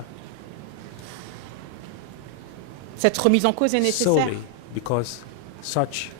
Cette remise en cause est nécessaire. solely because such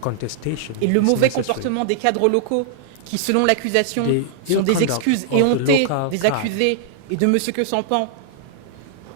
contestation Et le is mauvais necessary. comportement des cadres locaux qui, selon l'accusation, The sont des ill-conduct excuses of the éhontées local des cadres accusés et de M. Khieu Samphan,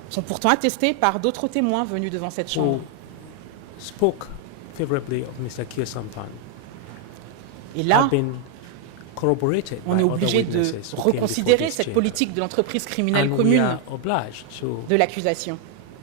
sont pourtant attestés par d'autres témoins venus devant cette chambre. who spoke favorably of Mr. Khieu Samphan Et là, have been corroborated on by est other obligé de witnesses who came before reconsidérer this cette chamber. politique de l'entreprise criminelle And we commune are obliged to de l'accusation.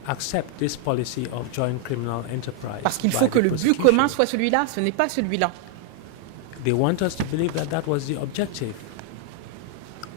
accept this policy of joint criminal enterprise. Parce qu'il by faut the que le but prosecution. commun soit celui-là, ce n'est pas celui-là. They want us to believe that that was the objective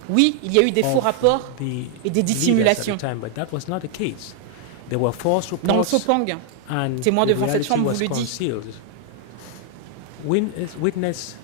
Oui, il y a eu des of faux rapports the et des leaders at dissimulations. the time, but that was not the case. There were false Dans le reports Sopang, and témoin the devant cette reality chambre was vous le dit. concealed. Witness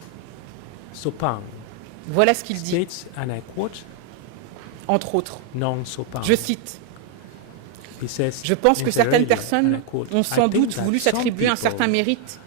Sopang voilà ce qu'il dit, states, and I quote, entre autres. non-Sopang. Je cite, He says, je pense que certaines inter alia, and personnes I quote, ont "I sans think doute that voulu some s'attribuer un people certain mérite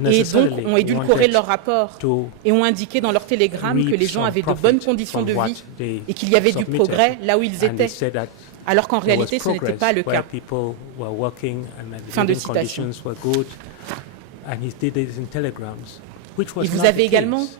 et donc necessarily ont édulcoré wanted leur rapport to et ont indiqué dans leur télégramme que reap les gens some avaient de profit bonnes conditions de from vie what they et qu'il y avait du submitted. progrès là où ils And they étaient, said that alors qu'en there was réalité ce n'était progress pas le where cas. people were working and the Fin de living citation. conditions were good, and he did this in telegrams, which was Et vous not avez the également case.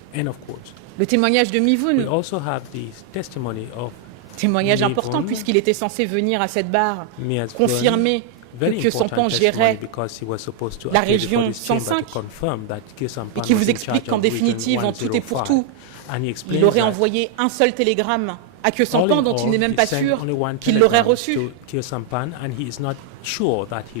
End of quote. Le témoignage de We Mivoun, also have the testimony of témoignage important Mivoun, puisqu'il était censé venir à cette barre Mias confirmer very que Sampan important gérait testimony because he was supposed to la appear before région this chamber 105 to confirm that Khieu Samphan et qui was vous in explique charge qu'en of Region définitive, en tout et pour 105. tout, And he il explains aurait that envoyé un seul télégramme à Khieu all Samphan in dont il n'est all, même he pas sent sûr only one qu'il l'aurait telegram reçu. to Khieu Samphan, and he is not sure that he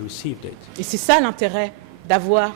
received it. Et c'est ça l'intérêt d'avoir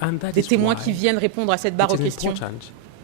And that des is témoins why qui viennent répondre à cette barre aux it is questions, important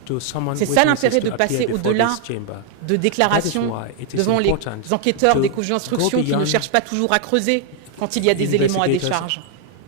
to someone C'est ça witnesses l'intérêt to de passer appear before au-delà this chamber. de déclarations That is why it is devant les important enquêteurs to des cours d'instruction go qui ne beyond cherchent pas toujours à creuser quand il y a des éléments à investigators décharge.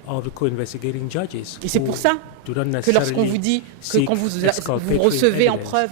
Of the co-investigating judges Et c'est who pour ça do not que lorsqu'on vous necessarily dit que seek quand vous exculpatory recevez en evidence. preuve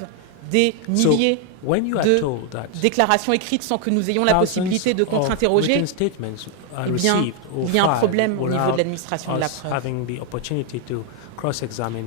des So, milliers when you are de told that déclarations écrites sans que nous ayons la thousands possibilité de of contre-interroger, written statements are eh bien, received or il y a un filed problème au niveau de without l'administration de la us preuve. having the opportunity to cross-examine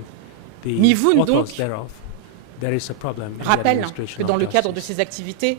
the Mivoun, authors donc, thereof, there is a problem in the rappelle administration que of dans le cadre de justice. ces activités,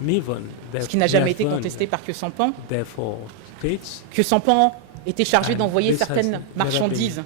Mivoun, ce qui n'a jamais été Mivoun, contesté par Khieu Samphan, therefore states que Sampan était chargé And d'envoyer this has certaines never marchandises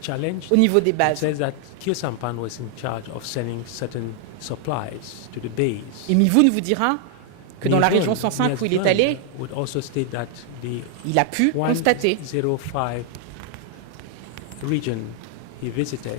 challenged. au niveau des It bases. says that Khieu Samphan was in charge of sending certain supplies to the base. Et Mivoun vous dira que dans la Mivoun, région 105 où il est Mivoun allé, would also state that the il a pu constater 105 region he visited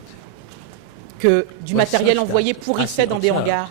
que du was matériel such envoyé that, pourrissait as he dans des observed, hangars.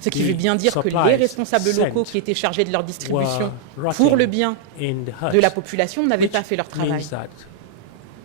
Ce qui the veut bien dire que les supplies responsables locaux sent qui étaient chargés de leur distribution were pour le rotting bien in the de la huts, population n'avaient which pas fait leur travail. means that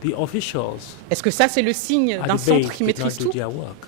the officials Est-ce que ça, c'est le signe at d'un the centre base qui did not maîtrise do tout? their work.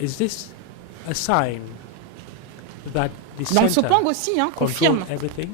Is this a sign that the Dans le center Sopang aussi, hein, confirme. controlled everything?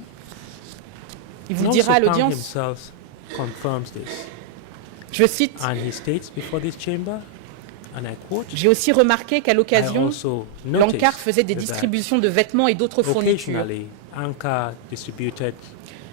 Il vous Nam dira à Sopang l'audience, himself confirms this, je cite, and he states before this chamber, and I quote, j'ai aussi remarqué qu'à I l'occasion, also l'ANCAR noticed faisait des that distributions de vêtements et d'autres fournitures. occasionally Ankar distributed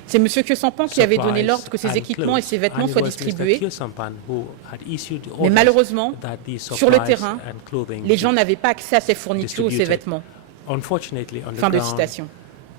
C'est M. Khieu Samphan qui avait donné supplies l'ordre que ces and équipements et clothes, ces vêtements and it soient was distribués. Mr. Khieu Samphan who had issued Mais orders malheureusement, that these sur le supplies terrain, and clothing les gens be n'avaient pas accès à ces fournitures ou ces distributed. vêtements. Unfortunately, on the Fin de ground, citation.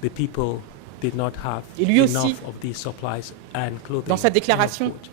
the people did not have Et lui enough aussi, of these supplies and clothing. dans sa déclaration, End of quote.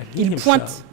And he il himself, pointe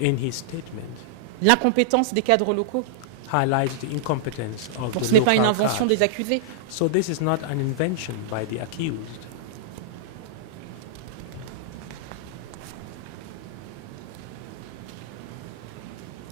in his statement, l'incompétence des cadres locaux. highlights the incompetence of Donc the ce n'est pas une local invention card. des accusés. So this is not an invention by the accused.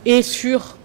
Et sur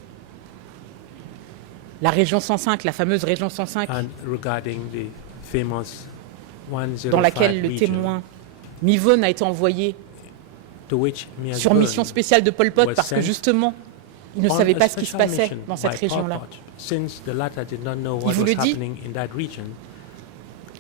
la région 105, la fameuse région 105, And regarding the famous 105 dans laquelle le region, témoin Mivoun a été envoyé to which Mias sur Byrne mission spéciale de Pol Pot was parce que sent justement, il ne on savait a pas ce qui se special passait mission dans cette by Pol région-là. Pot, since the latter did not know Il what vous was le dit. happening in that region,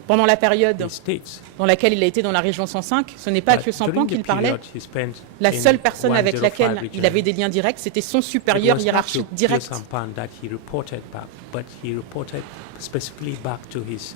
Pendant la période he states dans laquelle il a été dans la région 105, ce n'est pas that Khieu Samphan during qu'il the parlait. period he spent La in seule personne avec 105 laquelle il region, avait des liens directs, c'était son it supérieur was not hiérarchique to Khieu direct. Samphan that he reported back, but he reported specifically back to his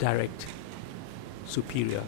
direct superior,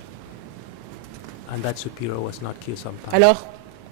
and that superior was not Khieu Samphan. Alors,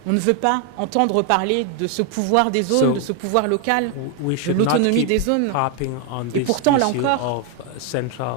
on ne veut pas entendre parler de ce pouvoir des zones, So, de ce pouvoir local, We should l'autonomie not des keep zones. harping on Et this pourtant, là issue encore, of central.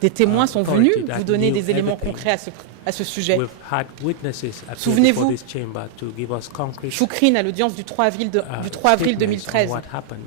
Des témoins sont authority venus that vous donner knew des éléments everything. concrets à ce sujet. We've had witnesses appear Souvenez-vous, before this chamber to give us concrete Choukrine à l'audience du 3 avril, du 3 avril statements on 2013. what happened.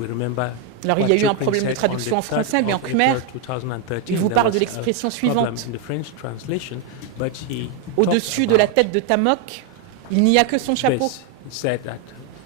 We remember Alors, il what y a eu un Chukrin problème de said traduction on en the français, 3rd mais en of khmer, April 2013. il vous There parle was de a l'expression problem suivante. in the French translation, but he Au-dessus talked de la about tête de Tamok, il n'y a que son chapeau. this. He said that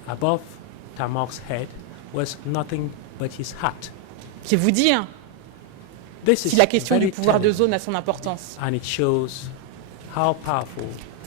above Tamok's head was nothing but his hat. C'est vous dire This si is la question very du pouvoir de telling, zone a son importance. and it shows how powerful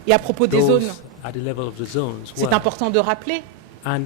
Et à propos des zones, those at the level of the zones c'est were. important de rappeler And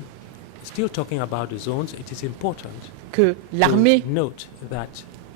still talking about the zones, it is important que l'armée to note that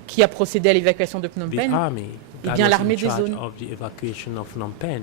qui a procédé à l'évacuation de Phnom the Penh, army that bien was l'armée in des charge zones. of the evacuation of Phnom Penh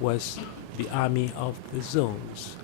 was the army of the zones,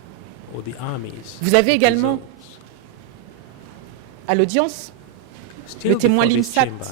or the armies. Vous avez of the également zones. à l'audience Still le témoin before this Limsat, chamber,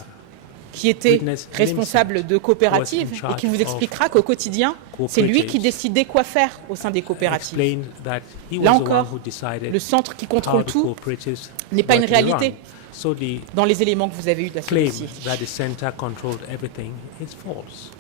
qui était Witness responsable Limsat de coopératives was in et qui vous charge expliquera qu'au quotidien, c'est lui qui cooperatives. décidait quoi faire au sein des coopératives. explained that he Là was the encore, one who decided Le centre qui how contrôle the tout cooperatives n'est pas were une to réalité run. So the dans les éléments que vous avez eus de ce claim dossier. that the center controlled everything is false.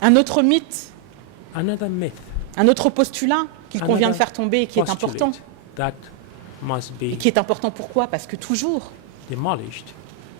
Un autre mythe, Another myth, un autre postulat qu'il convient de faire tomber et qui est postulate important, that must et be qui est important pourquoi? Parce que toujours, demolished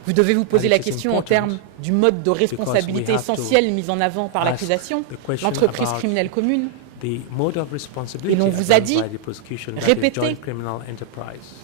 vous devez vous poser And la it is question en important termes du mode de responsabilité we have to essentiel mis en avant par ask l'accusation, the question l'entreprise about criminelle commune, the mode of responsibility Et l'on vous a advanced dit, by the prosecution, that is répétez, joint criminal enterprise.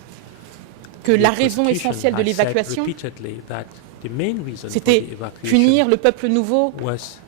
que la The raison prosecution essentielle de has said l'évacuation, repeatedly that the main reason for c'était the evacuation punir le peuple nouveau was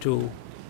to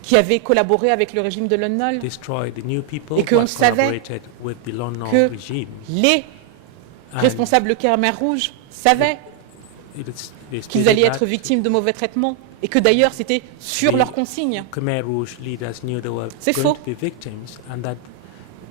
qui avait collaboré avec le régime de Lon Nol. destroy the new people Et que who on had savait collaborated with the Lon Nol que regime. Les And responsables de Khmer Rouge savaient they qu'ils stated allaient that être victimes de mauvais traitements et que d'ailleurs c'était sur The- leur consigne. Khmer Rouge leaders knew they were C'est going faux. to be victims and that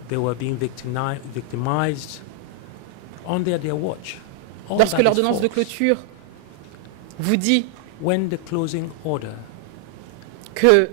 they were being victimized on their watch. All Lorsque that is l'ordonnance de false. clôture vous dit When the closing order que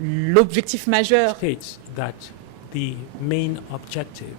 l'objectif majeur, states that the main objective,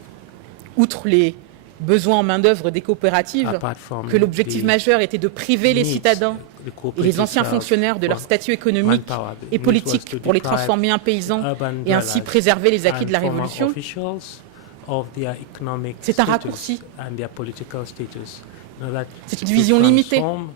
outre les besoins en main-d'œuvre des coopératives, apart from que l'objectif the majeur était de priver les needs, citadins the et cooperative les anciens self fonctionnaires de leur for statut économique manpower, the et needs was politique to pour les deprive transformer en paysans urban et ainsi dwellers préserver les acquis and de la former Révolution. officials of their economic C'est un status raccourci. and their political status. Now that C'est to une vision limitée. transform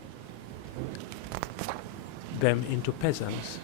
them into peasants,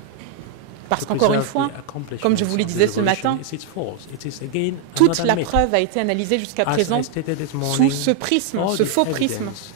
Parce to qu'encore une preserve fois, the accomplishments comme je vous le of the disais ce revolution, matin, it's false. It is again toute another la myth. preuve a été analysée jusqu'à As présent I stated this sous morning, ce prisme, all ce the faux prisme, evidence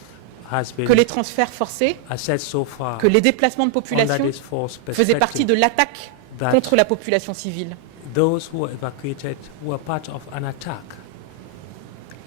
has been que les transferts forcés, assessed so far que les déplacements de under population this false faisaient partie de perspective l'attaque that contre la population civile. those who were evacuated were part of an attack.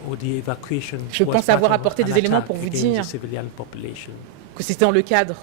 Or the evacuation Je was pense part avoir of apporté an des éléments attack pour vous against dire the civilian population. Que c'était dans le cadre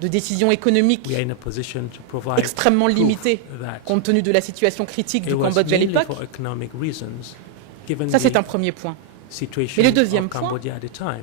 de décisions économiques We are in a position to provide extrêmement proof limitées that compte tenu de la situation critique it du was Cambodge à mainly l'époque. for economic reasons, given Ça, c'est the un premier point. situation Mais le deuxième of point, Cambodia at the time.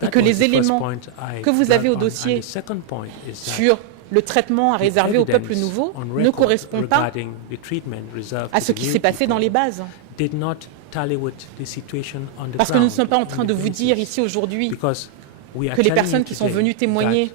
et That que was les the first éléments point I que vous avez au dwelt on. dossier And the second point is that sur le traitement à the réserver au peuple evidence nouveau on ne record correspond pas regarding the treatment reserved à to ce the qui new s'est passé dans people les bases. did not tally with the situation on the Parce que nous ne sommes pas en ground train in de the vous dire places. ici aujourd'hui Because we are que les telling personnes you qui sont today venues témoigner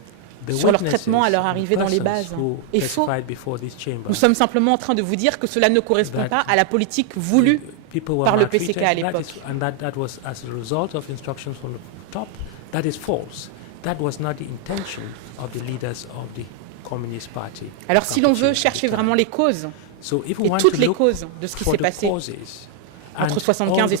that the sur leur witnesses, traitement à leur arrivée dans les persons bases who est faux. testified before this chamber, Nous sommes simplement en train de vous dire que cela ne correspond That pas à la politique voulue people were par le maltreated, PCK à that l'époque. is- and that was as a result of instructions from the top. That is false. That was not the intention of the leaders of the Communist Party. Alors si l'on veut Kampuchea at the chercher time. vraiment les causes, So if we et want toutes to les look causes de ce qui for s'est the passé causes entre and 75 all et the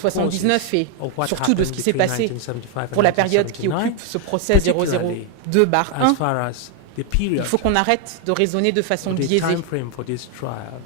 79 causes et of what surtout de ce happened qui s'est between passé 1975 pour la and période qui 1979, occupe ce procès particularly 002/1, as far as the period il faut qu'on arrête de raisonner de façon or the biaisée. time frame for this trial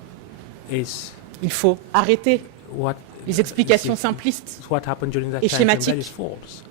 is Il faut arrêter what les explications is simplistes. what happened during that et time frame. That schématiques. is false.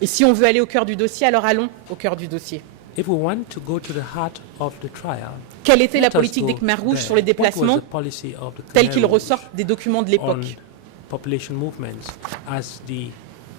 Et si on veut aller au cœur du dossier, alors allons au cœur du dossier. If we want to go to the heart of the trial, Quelle était la let us politique go des Khmer Rouges there. sur les What was déplacements the policy of the tels Khmer qu'ils Rouge ressortent des documents de on l'époque? population movements as the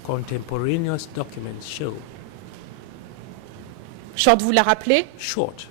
contemporaneous documents show? Short vous l'a rappelé, Short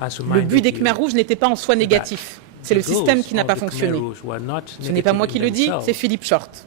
has le reminded but des you Khmer Rouges n'était pas en soi négatif. C'est le the système goals qui n'a of pas the Khmer fonctionné. Rouge were not Ce n'est pas moi negative qui in le dis, themselves. c'est Philippe Short.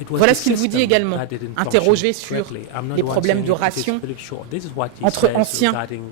It was Voilà the ce qu'il vous dit system également, that didn't interrogé function sur correctly. I'm not les the one problèmes saying de it, it is ration Philip Short. This is what he entre says anciens regarding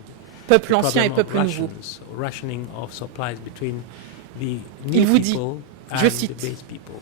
Peuple the ancien et problem peuple of nouveau. rations, rationing of supplies between the Il new vous dit, people je and cite, the base people.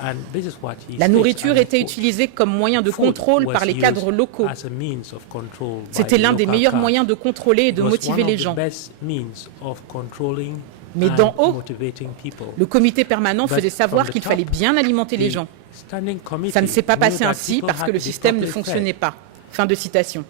And this is what he La states, nourriture and I était quote, utilisée comme moyen de "Food contrôle was par les used cadres locaux. as a means of control by C'était the l'un des local meilleurs caste. moyens de contrôler et de It was motiver one les of the gens. best means of controlling Mais and d'en haut, motivating people. Le comité permanent But faisait savoir from the qu'il top, fallait bien alimenter les The gens. standing committee Ça ne s'est pas knew passé that ainsi people parce had que le to be système ne properly fonctionnait fed. pas. Fin de citation.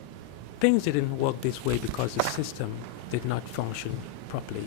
Things didn't work this way because the system did not function properly.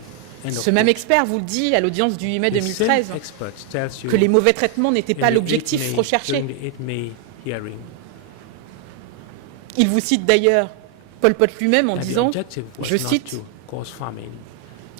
End of Ce même quote. expert vous le dit à l'audience du 8 mai The same 2013 expert tells you que les mauvais traitements n'étaient in pas the l'objectif 8 May- recherché. during the 8 May hearing Il vous cite d'ailleurs Pol Pot lui-même en that the disant, objective was je not cite, to cause famine.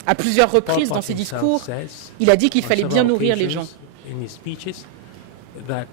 à plusieurs Pol reprises Pot dans ses himself discours, says il a dit qu'il on fallait bien several nourrir les gens. occasions in his speeches that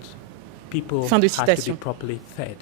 people Fin de had to citation. be properly fed.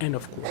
End of quote.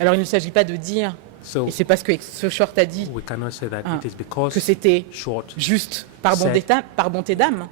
Alors il ne s'agit pas de dire, So et c'est parce que ce short a dit, we cannot say that Ah, it is because que c'était Short juste par Said- bonté d'âme.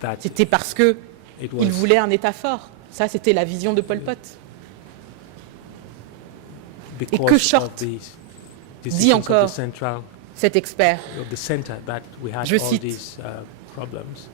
that C'était parce que it il was voulait un État fort. Ça, c'était la vision de Pol Pot. because que of Short the dit decisions encore of the central cet expert. of the center that we had Je all cite. these problems.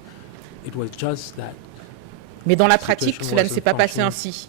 It was just that Mais dans la situation pratique, cela ne wasn't s'est pas passé functioning ainsi.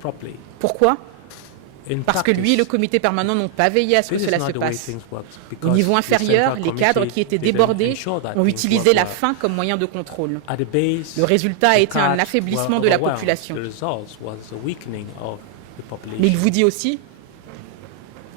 properly. Pourquoi? In Parce que lui et le practice, comité permanent n'ont pas veillé à ce que this is cela not se the way passe. things worked, Au because niveau the inférieur, central les cadres committee qui étaient didn't débordés ensure that ont things utilisé worked la well. faim comme moyen de contrôle. At the base, Le résultat a the été un cards affaiblissement were de la overwhelmed. population. The results was a weakening of the population. Mais il vous dit aussi,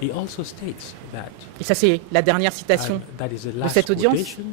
He also states that, et ça c'est la dernière citation, and that is the de last cette audience. quotation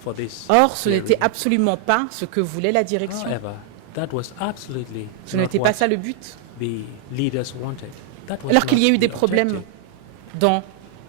for this or ce n'était hearing. absolument pas ce que voulait la direction. However, that was absolutely Ce not n'était pas what ça le but. the leaders wanted. That was Alors not qu'il y a eu the des problèmes objective. dans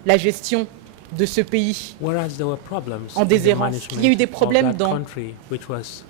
la gestion de ce pays, Whereas there were problems en in the déshérence, qu'il y a eu des management problèmes of that dans country, which was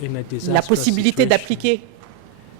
in a la disastrous possibilité situation. d'appliquer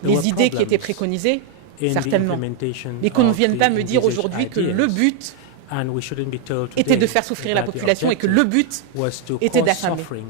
There les were idées qui étaient problems préconisées, in the certainement. implementation Mais qu'on ne of vienne the pas me dire envisaged aujourd'hui que ideas. le but And we shouldn't be told était today de faire souffrir la that the population et que objective le but was to était cause d'affamer. suffering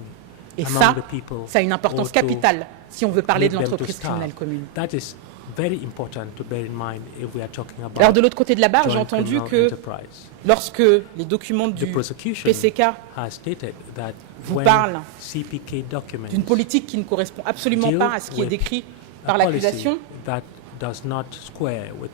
Et among ça, the people ça a une importance or to capitale si on veut parler de make them to l'entreprise starve. criminelle commune. That is very important to bear in mind if we are talking about Alors de l'autre côté de la barre, j'ai joint entendu criminal que enterprise. lorsque les documents The du prosecution PCK has stated that vous when parlent CPK documents d'une politique qui ne correspond absolument deal pas à ce qui est with décrit a par policy l'accusation, that does not square with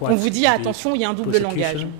what on vous dit the attention, il y a un double langage. prosecution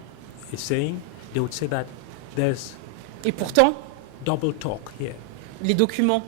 is saying, they would say that there's Et pourtant, double talk here. les documents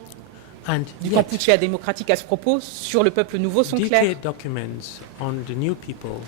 And du yet, Kampuchea démocratique à ce propos sur le peuple nouveau sont clairs. DK documents on the new people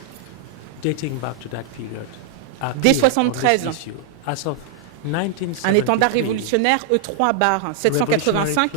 dating back to that period are Dès clear on this 73, issue. As of 1973, un étendard révolutionnaire E3-785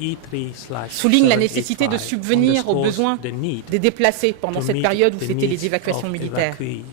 E3/785 souligne la nécessité de subvenir aux besoins the need des déplacés pendant to cette meet période où the c'était needs les évacuations of militaires. evacuees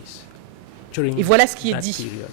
during Et voilà ce qui est that dit. period.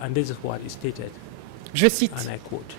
And this is what is stated, Je cite, and I quote,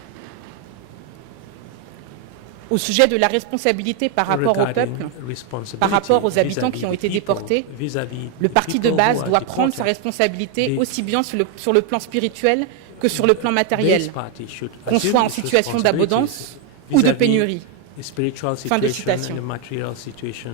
au sujet de la responsabilité par rapport au regarding peuple, responsibility par rapport aux habitants vis-à-vis qui ont the été people, déportés, vis-à-vis le the parti de people base who are doit prendre sa deported, responsabilité the aussi bien sur le plan spirituel que sur le plan matériel, base party should qu'on assume soit en its situation responsibilities d'abondance ou de vis-à-vis pénurie. the spiritual Fin de situation citation. and the material situation,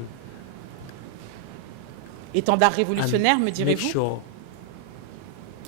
Étendard and révolutionnaire, me make direz-vous. sure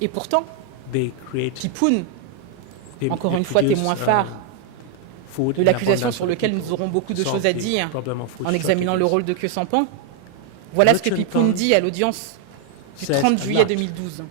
Et pourtant, they create, Tipoun, they encore une produce, fois témoin phare food de in l'accusation abundance sur for the lequel people nous aurons beaucoup de to choses solve à the dire problem of food en examinant le shortages. rôle de Kyo Sampan. Voilà ce que Richard Tipoun Tong dit à l'audience du says 30 a juillet lot 2012.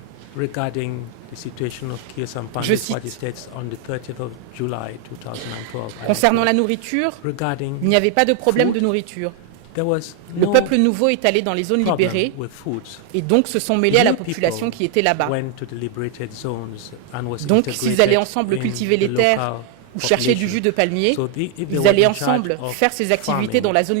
regarding the situation of Kyo Sampan. Je This is what cite. he states on the 30th of July 2012. Concernant la nourriture, Regarding, il n'y avait pas de problème Food. de nourriture. there was Le no peuple nouveau est allé dans les zones problem libérées with foods. et donc se sont mêlés à la New population people qui était là-bas. went to the liberated zones and was Donc, integrated s'ils allaient ensemble in cultiver the les terres local ou chercher du population. jus de palmier, So if they ils were allaient in charge ensemble of faire ces activités farming dans la zone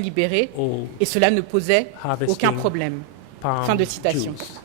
libérée or et cela ne posait harvesting aucun problème. palm Fin de citation. juice,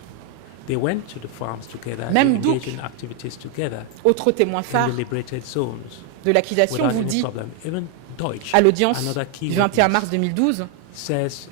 they went to the farms together, Même they engaged Duke, in activities together Autre témoin in phare the liberated zones de l'accusation without vous any dit problem. Even Deutsch, à l'audience another key du 21 witness, mars 2012 says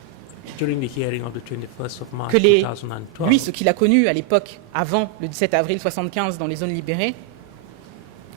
during the hearing of the 21st of March que lui, 2012, ce qu'il a connu à l'époque, avant le 17 avril 75 dans les zones libérées,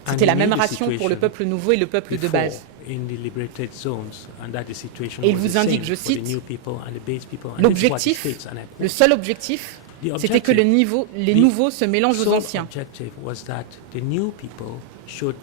and c'était he la knew même the ration pour le situation peuple nouveau et le peuple de before base. in the liberated zones, and that the situation Et il was vous the indique, same je for the cite, new people and the base people. And this is what he l'objectif, states, and I le quote, seul objectif, the c'était que les the nouveaux se mélangent aux sole anciens. objective was that the new people should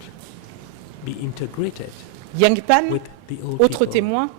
be integrated Yang Pan, with the old autre people. témoin,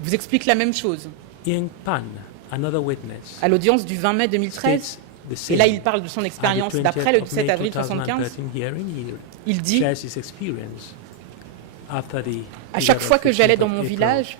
vous explique la même chose Yang Pan, another witness, à l'audience du 20 mai 2013. states the Et same. là, il parle de son At the expérience 20th d'après le of 17 May avril 75. 2013 hearing, Il he dit, shares his experience after the à chaque fois que j'allais dans mon 15th of April. village,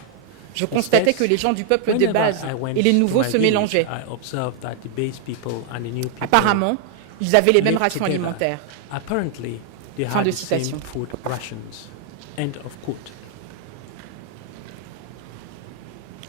je constatais que les gens du peuple de Whenever base I went et les to nouveaux my se village, mélangeaient. I observed that the base people and the new people Apparemment, ils avaient les mêmes lived rations together. alimentaires. Apparently, they Fin had de the citation. same food rations. End of quote.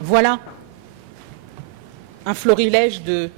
Voilà un florilège de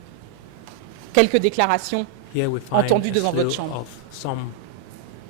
quelques déclarations Here we find entendues a devant slew votre chambre. of some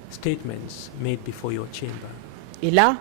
statements made before your chamber. Et là,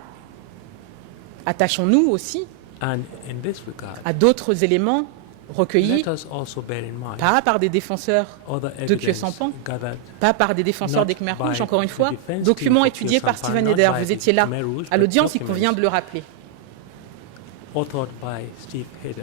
attachons-nous aussi And in this regard, à d'autres éléments recueillis, let us also bear in mind pas par des défenseurs, other de Kyo evidence Sampan, gathered pas par des défenseurs not des Khmers by rouges, encore une the fois, defense documents team of étudiés Kyo par Sampan, Steven not Eder, by vous the étiez là, Khmer Rouge, à but l'audience, il documents convient de le rappeler. authored by Steve Heder.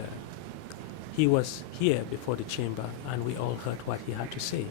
He was here before the chamber, and we all heard what he had to say.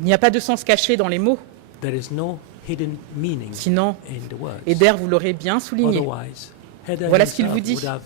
Il n'y a pas de sens caché dans les mots, There is no hidden meaning sinon in the words. Eder, vous l'aurez bien souligné. Otherwise, Heather Voilà ce qu'il himself vous dit would have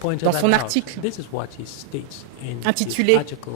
pointed dans that son out. article This is what he states in intitulé his article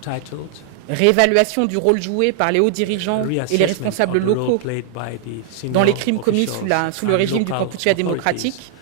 titled Réévaluation du rôle joué par les hauts dirigeants et les Reassessment responsables of the role locaux played by the senior dans les crimes commis officials sous le and régime du local Kampuchea authorities démocratique,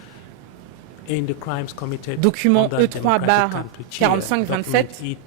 in the crimes committed document under democratic Kampuchea, E3/4527, document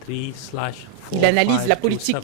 E3/4527. il analyse la politique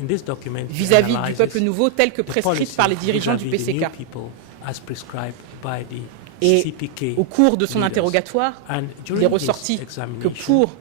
In this document, he vis-à-vis du analyses peuple nouveau telle que the prescrite policy par les dirigeants du vis-à-vis the new PCK. people as prescribed by the Et CPK au cours de son leaders. interrogatoire, And il during est his ressorti que examination, pour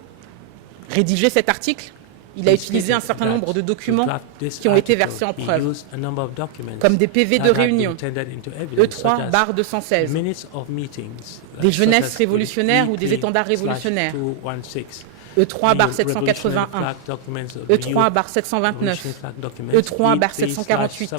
rédiger cet article, il a he utilisé un stated certain that nombre de to documents draft this qui ont été article, versés en he preuve, used a number of documents comme des PV de that had been réunion, tendered into evidence, such as E3/216, minutes of meetings, des such jeunesses as révolutionnaires ou des étendards révolutionnaires, E3/216, E3/781, E3/729, E3/748,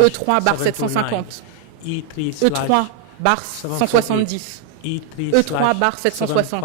E3/750, E3/170, E3/760.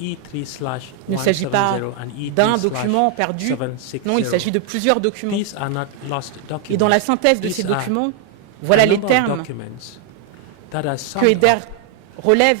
Il ne s'agit pas d'un document perdu, non, il s'agit de plusieurs documents. Et dans la synthèse de ces documents, voilà les termes que Eder relève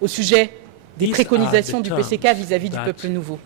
au sujet des préconisations du PCK vis-à-vis du peuple nouveau.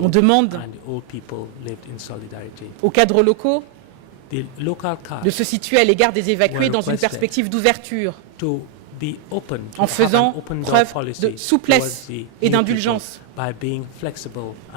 On demande aux cadres locaux de se situer à l'égard des évacués dans une perspective d'ouverture, en faisant preuve de souplesse et d'indulgence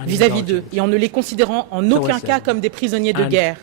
vis-à-vis d'eux, et en ne les considérant en aucun cas comme des prisonniers de guerre.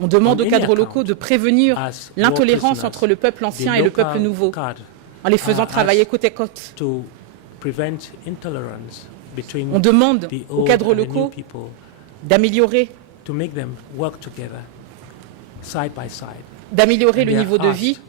On demande aux cadres locaux de prévenir l'intolérance entre le peuple ancien et le peuple nouveau, en les faisant travailler côte à côte. On demande aux cadres locaux d'améliorer le niveau de vie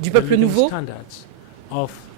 du peuple nouveau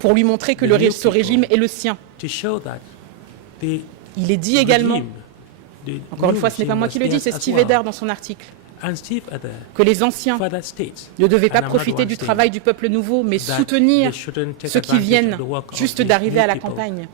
pour lui montrer que ce régime est le sien. Il est dit également, encore une fois, ce n'est pas moi qui le dis, c'est Steve Eder dans son article, que les anciens ne devaient pas profiter du travail du peuple nouveau, mais soutenir ceux qui viennent juste d'arriver à la campagne,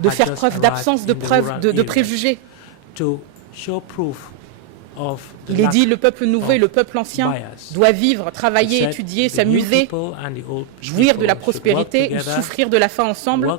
de faire preuve d'absence de préjugés. Il est dit, le peuple nouveau et le peuple ancien doivent vivre, travailler, étudier, s'amuser, jouir de la prospérité ou souffrir de la faim ensemble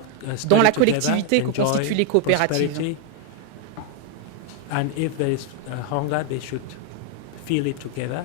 dans la collectivité que constituent les coopératives.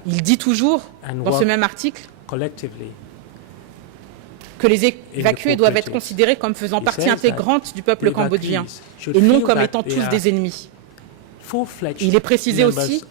Il dit toujours, dans ce même article, que les évacués doivent être considérés comme faisant partie intégrante du peuple cambodgien et non comme étant tous des ennemis. Il est précisé aussi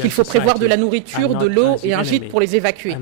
qu'il faut prévoir de la nourriture, de l'eau et un gîte pour les évacués.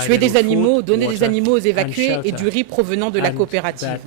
Tuer des animaux, donner des animaux aux évacués et du riz provenant de la coopérative.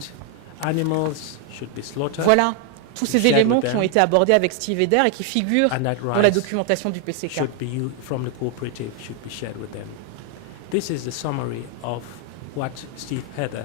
Voilà tous ces éléments qui ont été abordés avec Steve Eder et qui figurent dans la documentation du PCK.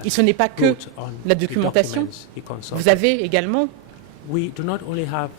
Et ce n'est pas que la documentation. Vous avez également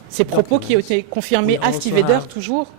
ces propos qui ont été confirmés à Steve Eder toujours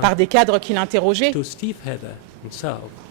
par des cadres qu'il a interrogés.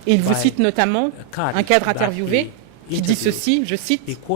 Et il vous cite notamment un cadre interviewé qui dit ceci, je cite, «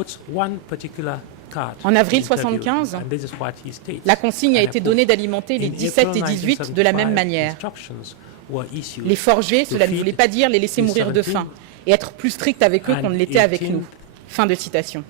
En avril 1975, la consigne a été donnée d'alimenter les 17 et 18 de la même manière. Les forger, cela ne voulait pas dire les laisser mourir de faim et être plus strict avec eux qu'on ne l'était avec nous. » Fin de citation.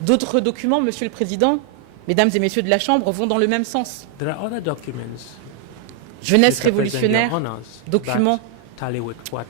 D'autres documents, Monsieur le Président, Mesdames et Messieurs de la Chambre, vont dans le même sens. Jeunesse révolutionnaire, document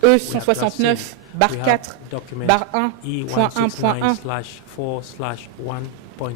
E169, barre 4, barre 1.1.1,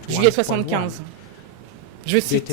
juillet 75. Je cite,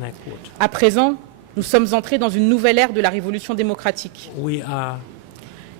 « À présent, nous sommes entrés dans une nouvelle ère de la révolution démocratique.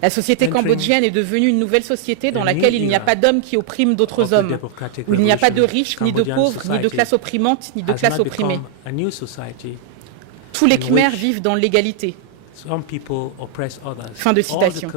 La société cambodgienne est devenue une nouvelle société dans laquelle il n'y a pas d'hommes qui oppriment d'autres hommes, où il n'y a pas de riches, ni de pauvres, ni de classe opprimante, ni de classe opprimée. Tous les Khmers vivent dans l'égalité. » Fin de citation.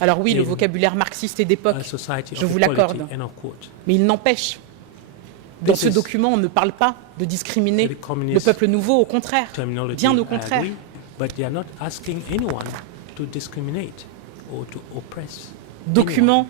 Alors oui, le vocabulaire marxiste est d'époque, je vous l'accorde. Mais il n'empêche Dans ce document, on ne parle pas de discriminer le peuple nouveau, au contraire, bien au contraire. Document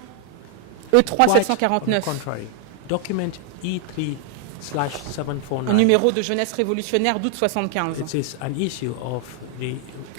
E3 749, un numéro de jeunesse révolutionnaire d'août 75.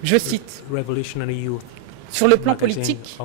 Je cite, sur le plan politique,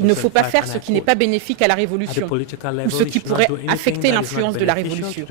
il ne faut pas faire ce qui n'est pas bénéfique à la révolution ou ce qui pourrait affecter l'influence de la révolution.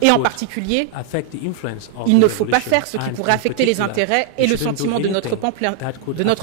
Et en particulier, il ne faut pas faire ce qui pourrait affecter les intérêts et le sentiment de notre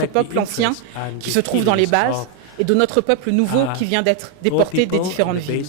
peuple ancien qui se trouve dans les bases et de notre peuple nouveau qui vient d'être déporté des différentes villes.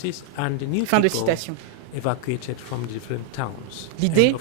Fin de citation. L'idée,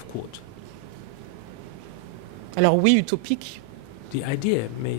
alors oui, utopique,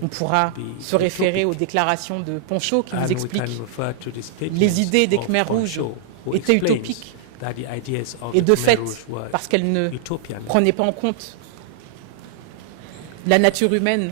on pourra se référer aux déclarations de Poncho qui nous expliquent les idées des Khmers rouges étaient utopiques. Et de fait, parce qu'elles ne prenaient pas en compte la nature humaine,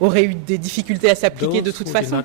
aurait eu des difficultés à s'appliquer de toute façon.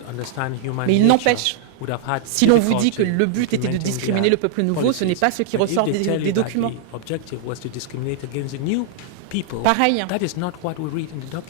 Mais il n'empêche, si l'on vous dit que le but était de discriminer le peuple nouveau, ce n'est pas ce qui ressort des documents. Pareil,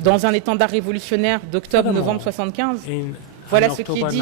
dans un étendard révolutionnaire d'octobre-novembre 75, voilà ce qui est dit.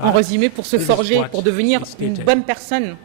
En résumé, pour se forger, pour devenir une bonne personne,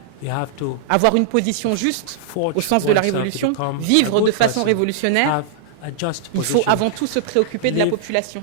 avoir une position juste au sens de la révolution, vivre de façon révolutionnaire, il faut avant tout se préoccuper de la population.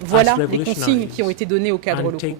Voilà les consignes qui ont été données aux cadres locaux.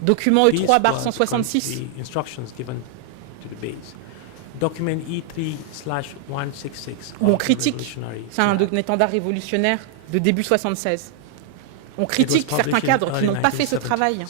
Document E3/166. Où on critique, c'est un étendard révolutionnaire de début 76. On critique certains cadres qui n'ont pas fait ce travail.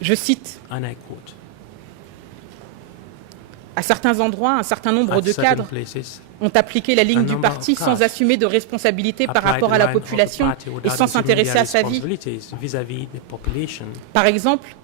Je cite, à certains endroits, un certain nombre de cadres ont appliqué la ligne du parti sans assumer de responsabilité par rapport à la population et sans s'intéresser à sa vie. Par exemple,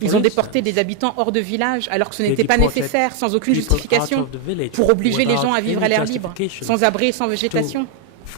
ils ont déporté des habitants hors de village alors que ce n'était pas nécessaire, sans aucune justification, pour obliger les gens à vivre à l'air libre, sans abri et sans végétation.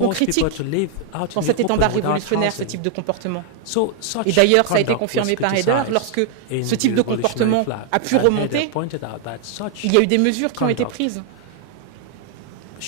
On critique dans cet étendard révolutionnaire ce type de comportement. Et d'ailleurs, ça a été confirmé par Eder, lorsque ce type de comportement a pu remonter, il y a eu des mesures qui ont été prises,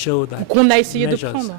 ou qu'on a essayé de prendre.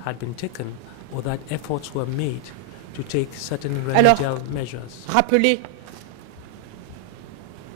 Alors, rappelez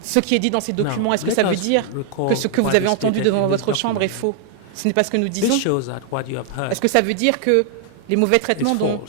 ce qui est dit dans ces documents. Est-ce que ça veut dire que ce que vous avez entendu devant votre chambre est faux? Ce n'est pas ce que nous disons. Est-ce que ça veut dire que les mauvais traitements dont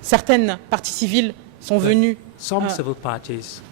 certaines parties civiles sont venues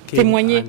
témoigner,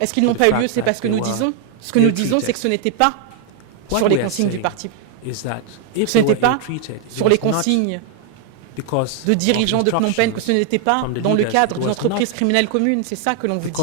est-ce qu'ils n'ont pas eu lieu? C'est pas ce que nous disons. Ce que nous disons, c'est que ce n'était pas sur les consignes du parti. Ce n'était pas sur les consignes de dirigeants de Phnom Penh, que ce n'était pas dans le cadre d'une entreprise criminelle commune. C'est ça que l'on vous dit.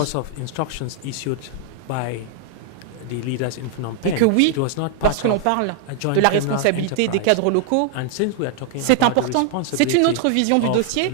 Et que oui, lorsque l'on parle de la responsabilité des cadres locaux, c'est important. C'est une autre vision du dossier.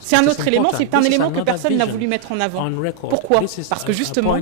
C'est un autre élément, c'est un élément que personne n'a voulu mettre en avant. Pourquoi? Parce que justement,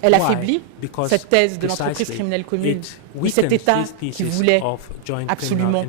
elle affaiblit cette thèse de l'entreprise criminelle commune, oui, cet État qui voulait absolument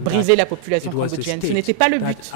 briser la population cambodgienne. Ce n'était pas le but.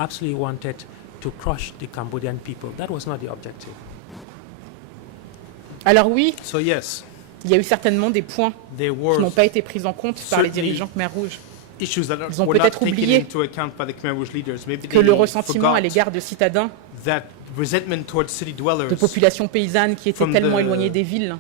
Alors oui, il y a eu certainement des points qui n'ont pas été pris en compte par les dirigeants Khmer rouges. Ils ont peut-être oublié que le ressentiment à l'égard de citadins, de populations paysannes qui étaient tellement éloignées des villes,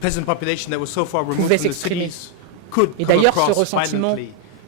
pouvait s'exprimer. Et d'ailleurs, ce ressentiment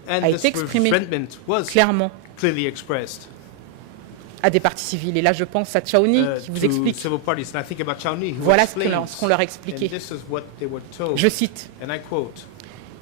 a été exprimé clairement à des partis civils. Et là, je pense à Chao-ni qui vous explique. Voilà ce qu'on leur a expliqué. Je cite.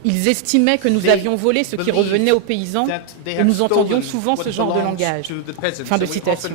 Ils estimaient que nous avions volé ce qui revenait aux paysans et nous entendions souvent ce genre de langage. Fin de citation.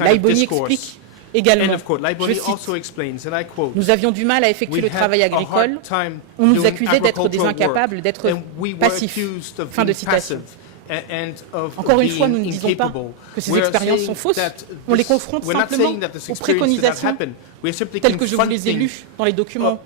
Laiboni explique également, je cite, nous avions du mal à effectuer le travail agricole, on nous accusait d'être des incapables, d'être passifs. Fin de citation. Encore une fois, nous ne disons pas que ces expériences sont fausses, on les confronte simplement aux préconisations telles que je vous les ai lues dans les documents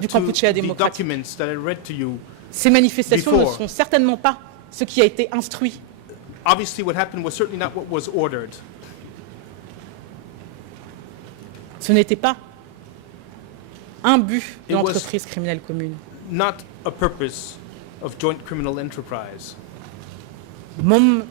du Kampuchea démocratique. Ces manifestations ne before. sont certainement pas ce qui a été instruit. Obviously, what happened was certainly not what was ordered. Ce n'était pas un but de It was- l'entreprise criminelle commune. Not a purpose of joint criminal enterprise. Mom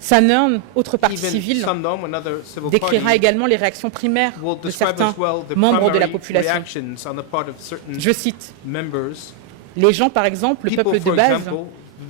Sanern, autre parti Even civil, Sundom, another civil décrira party, également les réactions primaires will de describe certains as well the membres de la primary population. reactions on the part of certain Je cite, members. les gens, par exemple, le People, peuple de for base, example,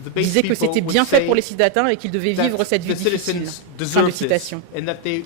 the base disaient que people c'était would bien fait say pour les citadins et qu'ils devaient that vivre cette vie the difficile. citizens Fin de deserved this, citation. and that they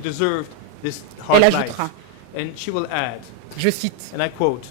deserved this Elle hard life. ajoutera, And she will add, je cite, and I quote,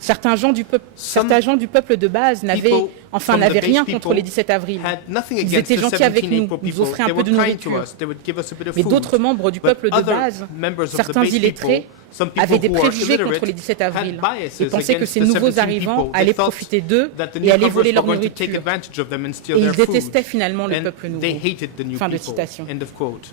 certains gens du peuple de base n'avaient rien contre les 17 avril. had nothing Ils against étaient the gentils avec 17 nous, April nous people. offraient un They peu de were kind to nourriture. us. They would give us a bit of Mais food. d'autres membres du But peuple de other base, members of the certains base illettrés, people, some people avaient des who are préjugés contre illiterate, les 17 avril had biases et pensaient que against ces the nouveaux 17 arrivants people. They allaient thought profiter d'eux that the et allaient newcomers voler were leur going to take nourriture. advantage of them and steal Et their ils food. détestaient finalement le And peuple nouveau. they hated the new Fin de people. citation. End of quote.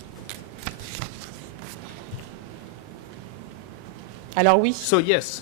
Alors oui, So yes,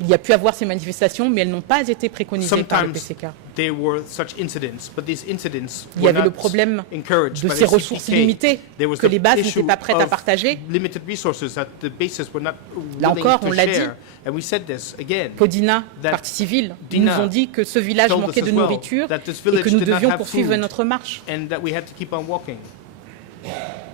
il y a pu avoir ces manifestations, mais elles n'ont pas été préconisées par le sometimes PCK. there were such incidents, but these incidents Il y were avait le not problème encouraged de by ces the ressources CPK. limitées There was que the les bases issue n'étaient pas prêtes à of partager. limited resources that the bases were not Là willing encore, to on l'a dit. share. And we said this again. Podina, That parti civil, ils Dina nous ont dit que ce village told us manquait as de well nourriture that this et village que nous did not devions have poursuivre food notre marche. and that we had to keep on walking.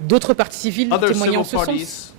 D'autres partis civils Other témoignaient en civil ce sens. parties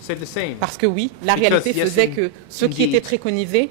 said the same. Parce que oui, la Because, réalité yes, faisait que ce qui indeed, était préconisé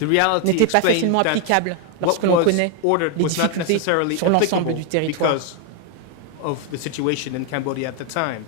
The reality n'était pas explained facilement that applicable lorsque what l'on was connaît ordered les was not difficultés necessarily sur l'ensemble applicable du territoire. because of the situation in Cambodia at the time.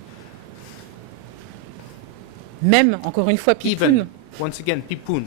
Même, encore une fois, Pipoun, Even, once again, Pipun,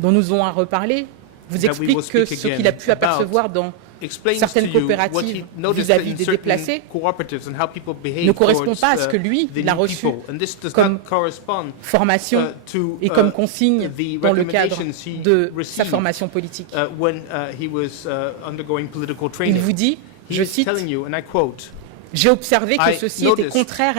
dont nous allons à reparler, vous That we will explique que speak ce again qu'il a pu about apercevoir dans explains to certaines you what he coopératives noticed vis-à-vis in des certain déplacés cooperatives and how people behave ne correspond towards, pas à ce que lui, the il a new reçu people. And this does comme not correspond formation to et comme consigne the dans le cadre recommendations he de sa received formation politique. when he was undergoing political Il training. vous dit, je He's cite, telling you, and I quote, j'ai observé que I ceci était noticed contraire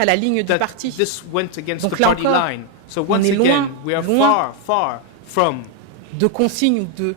à la ligne du that parti. this went against Donc the là party encore, line. So once est loin, again, we are loin far from De consignes ou de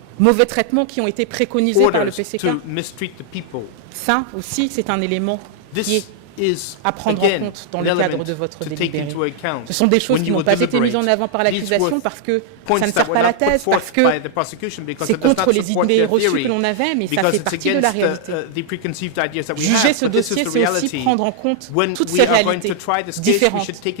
mauvais traitements qui ont été préconisés par le orders PCK. to mistreat the people. Ça aussi, c'est un élément qui est This is à prendre en again compte dans an le cadre element de votre to take délibéré. into account. Ce sont des choses when qui you n'ont will pas été mises deliberate. en avant par These l'accusation were parce que points ça ne that sert were pas à la not put thèse, forth parce que by the prosecution because c'est it does contre not les support idées their reçues theory, que l'on avait, mais ça because fait it's partie de against la réalité. the preconceived ideas that we Juger have. ce But this is dossier, the c'est aussi reality. prendre en compte When toutes we ces are going réalités to try this case, we différentes, should take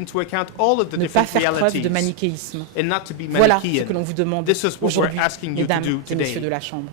into account all of the ne pas different faire preuve de realities manichéisme. and not to be Voilà ce Manichaean. que l'on vous demande This is what we're aujourd'hui, asking you to mesdames do et messieurs today, de la Chambre.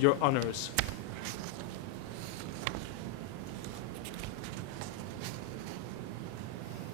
Your honors.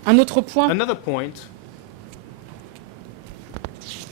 Un autre point Another point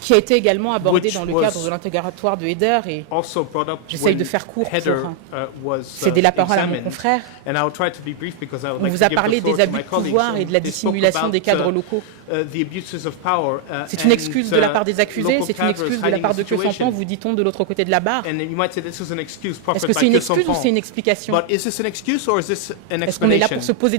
qui a été également abordé Which dans le was cadre de l'interrogatoire de Heder, et also brought up j'essaye when de faire court Heather pour was céder la parole à mon examined. confrère. And I'll try to be brief because I would On like vous to a give the parlé floor des to abus my de colleagues. pouvoir et de la They spoke dissimulation about, des cadres locaux. The abuses of power, C'est une excuse de la part des accusés, local c'est une excuse cadres de la hiding part the de situation. Kyosampan, vous dit-on, de l'autre côté de la barre. And you might say this is an excuse Est-ce proffered que by c'est une excuse ou Kyosampan. c'est une explication? But is this an excuse or is this an Est-ce qu'on est là explanation? pour se poser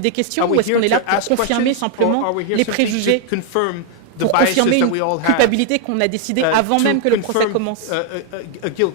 des questions Are ou we est-ce qu'on here est là to pour ask confirmer questions, or simplement are we here les simply to préjugés, confirm the pour biases confirmer that une we all have? culpabilité qu'on a décidée avant To même que le procès confirm, commence? a guilt,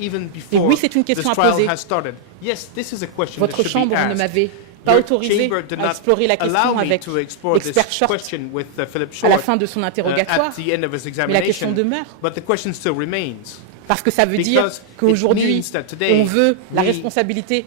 even before oui, c'est une question this à trial poser. has started. Yes, this is a question Votre that should chambre be ne asked. m'avait pas Your autorisé chamber did à not explorer la allow question me avec to explore this l'expert Short question with Philip à la Short fin de son interrogatoire, at the end of his mais la question examination. demeure. But the question still remains. Parce que ça veut dire Because it qu'aujourd'hui, means that today on veut la we responsabilité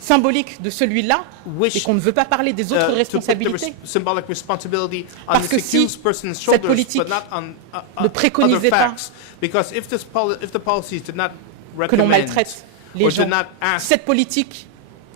symbolique de celui-là wish et qu'on ne veut pas parler des autres to put the responsabilités. symbolic responsibility on Parce the que si accused person's cette shoulders, politique but not on ne other préconisait pas facts. Because if the policies did not que l'on recommend maltraite les or gens, did not ask cette politique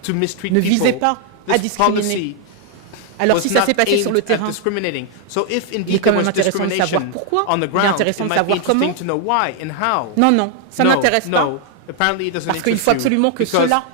to mistreat ne visait people, pas à this discriminer. policy Alors was si ça not s'est passé sur aimed le at terrain, discriminating. So if il est indeed quand there même was intéressant de savoir discrimination pourquoi, on the il est ground, intéressant it de might be savoir comment. interesting to know why and how. Non, non, ça No, n'intéresse pas, no, apparently it doesn't parce qu'il interest faut you, absolument que because cela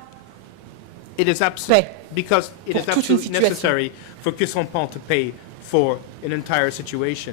it is paie because it pour is toute une absolutely situation. necessary for Kyosampan to pay for an entire situation.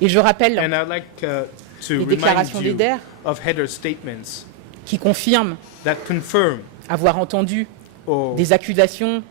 Et je rappelle And I'd like to les remind déclarations you d'Eder of Heather's statements qui confirment that confirm avoir entendu or des accusations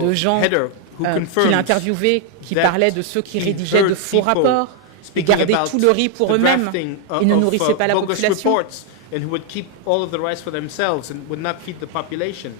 de gens Heather, who qu'il confirms a interviewés qui that parlaient de ceux qui he rédigeaient de heard faux people rapports, ils speaking gardaient about tout le riz pour the eux-mêmes, drafting, ils ne of, nourrissaient pas la bogus population. reports, and who would keep all of the rice for themselves and would not feed the population.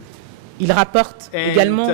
Il rapporte And également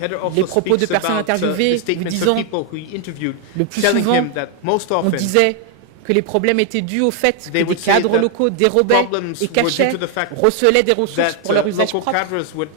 Heather also les propos de speaks personnes about, interviewées the statements vous disant, of people who he interviewed, le plus telling souvent, him that most on often disait que les problèmes étaient dus au fait que They des would say cadres that locaux dérobaient problems et were cachaient, due to the fact recelaient des ressources that pour leur usage local propre. cadres would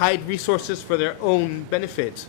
hide resources for their own benefit.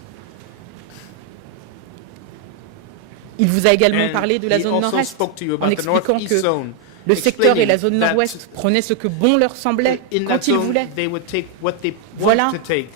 Il vous a également And parlé de la he zone also nord-est spoke to you en about the expliquant northeast que zone, le secteur et la zone explaining that nord-ouest prenaient ce que bon leur semblait in that quand ils zone voulaient. they would take what they Voilà wanted to take.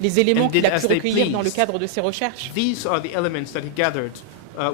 les éléments and qu'il did a as pu they recueillir dans le pleased. cadre de ses recherches. These are the elements that he gathered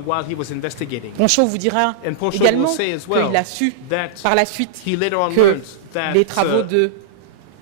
while he was investigating. Ponchot vous dira And Ponchot également will say as well qu'il a su that par la suite he later on que learned that les travaux de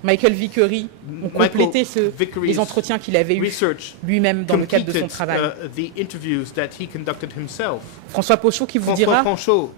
Michael Vickery ont Michael complété Vickery's les entretiens qu'il avait eus research lui-même dans le cadre de son completed travail. the interviews that he conducted himself. François Ponchot qui vous François dira Ponchot,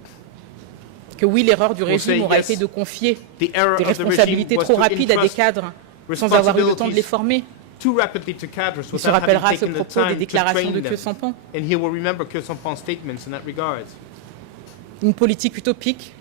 que oui, l'erreur du will say régime aura yes, été de confier the error des of the regime responsabilités was trop to rapides à des entrust cadres sans avoir eu le temps de les former. too rapidly to cadres Il se without having rappellera à ce taken the propos des time to déclarations train de them. Khieu Samphan. And he will remember Khieu Samphan's statements in that regard. Une politique utopique,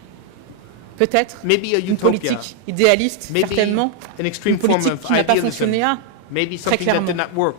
peut-être. Maybe a Une utopia, politique idéaliste, maybe certainement. an extreme Une form politique of qui n'a pas idealism, fonctionné à. maybe something that clairement. did not work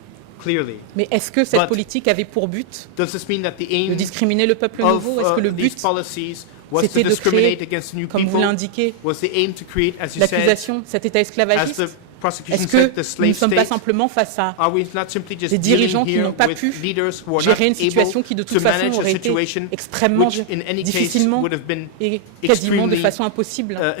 clearly. Mais est-ce que cette But politique avait pour but Does this mean that the de aim discriminer le peuple of nouveau? Est-ce que le these but, policies was to c'était de discriminate créer, against new comme vous people? l'indiquez, Was the aim to create, as you said, l'accusation, cet État as esclavagiste? the prosecution Est-ce said, the que nous ne slave sommes pas state? simplement face à Are we not simply just des dirigeants dealing qui here n'ont pas with pu leaders who are not gérer une able situation qui de to toute façon manage a aurait été situation extrêmement which in any case difficilement would have been et quasiment de extremely, façon impossible gérable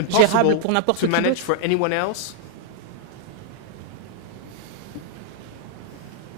impossible pour n'importe to qui manage d'autre? for anyone else?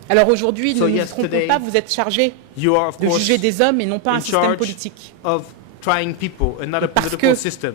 Alors aujourd'hui, So ne nous yes, trompons today, pas, vous êtes chargés You are of de course juger des hommes et non pas in un système charge politique. of trying people and not a parce political que system.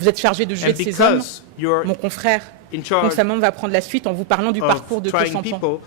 Vous êtes chargés de juger And de ces hommes. because you're Mon confrère in charge constamment va prendre la suite en vous parlant du parcours of de Khieu trying Samphan. people,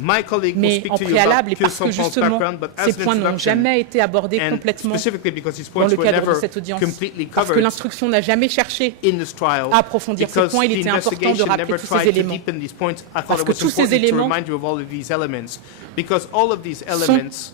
my colleague will Mais speak en to you préalable, about et Khieu parce que Samphan's justement, background, but as ces an points n'ont introduction, jamais été abordés and complètement specifically because these dans points le were cadre de never cette audience. completely Parce que covered l'instruction n'a jamais cherché in this trial, à approfondir ces because points, il the était important de investigation rappeler never tous ces tried to éléments. deepen these points. I Parce thought it que was tous ces important to éléments remind you of all of these elements, because all of these elements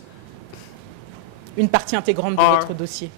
Une partie intégrante de are votre dossier,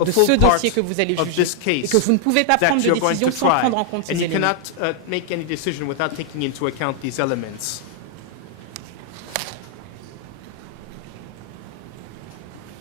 a de full ce part dossier que vous allez of juger, this et case que vous ne pouvez pas that prendre de you're going décision to sans try, prendre en compte ces and you éléments. cannot make any decision without taking into account these elements.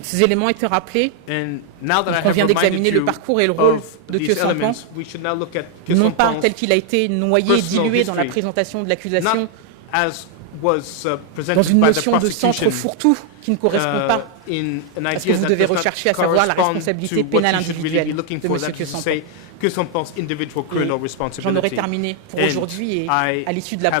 Ces éléments étaient rappelés. And now that I Il have convient d'examiner reminded le you parcours et le rôle of de these Khieu Samphan, elements, we should now look at Khieu non pas Samphan's tel qu'il a été noyé et personal dilué dans la history, présentation de l'accusation, not as was dans presented une by the notion de centre prosecution fourre-tout qui ne correspond pas in an à ce que idea vous that devez does not rechercher, à savoir la correspond responsabilité to what pénale you should really be individuelle looking de for, M. that Khieu is to Samphan. say Khieu Samphan's individual criminal J'en aurai responsibility. terminé pour And aujourd'hui et I à l'issue de la have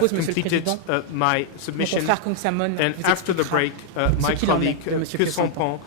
pause, Monsieur le completed Président, my mon submission, confrère Kong Samon and vous after the expliquera break, my qu'il en est colleague de M. Khieu Khieu Samphan.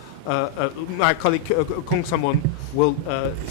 my colleague Kong Samon will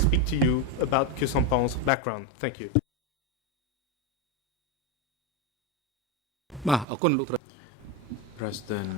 speak to you about Khieu Samphan's background. Thank you. បាទអរគុណលោក President,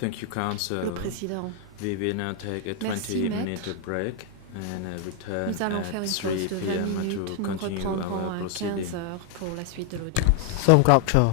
thank you, Council. Le Président, We will now take a Merci, 20-minute break and return nous allons faire at une 3 pause de 20 p.m. minutes. to Nous continue reprendrons our à proceeding. 15 heures pour la suite de l'audience. សូមគោរពឈរ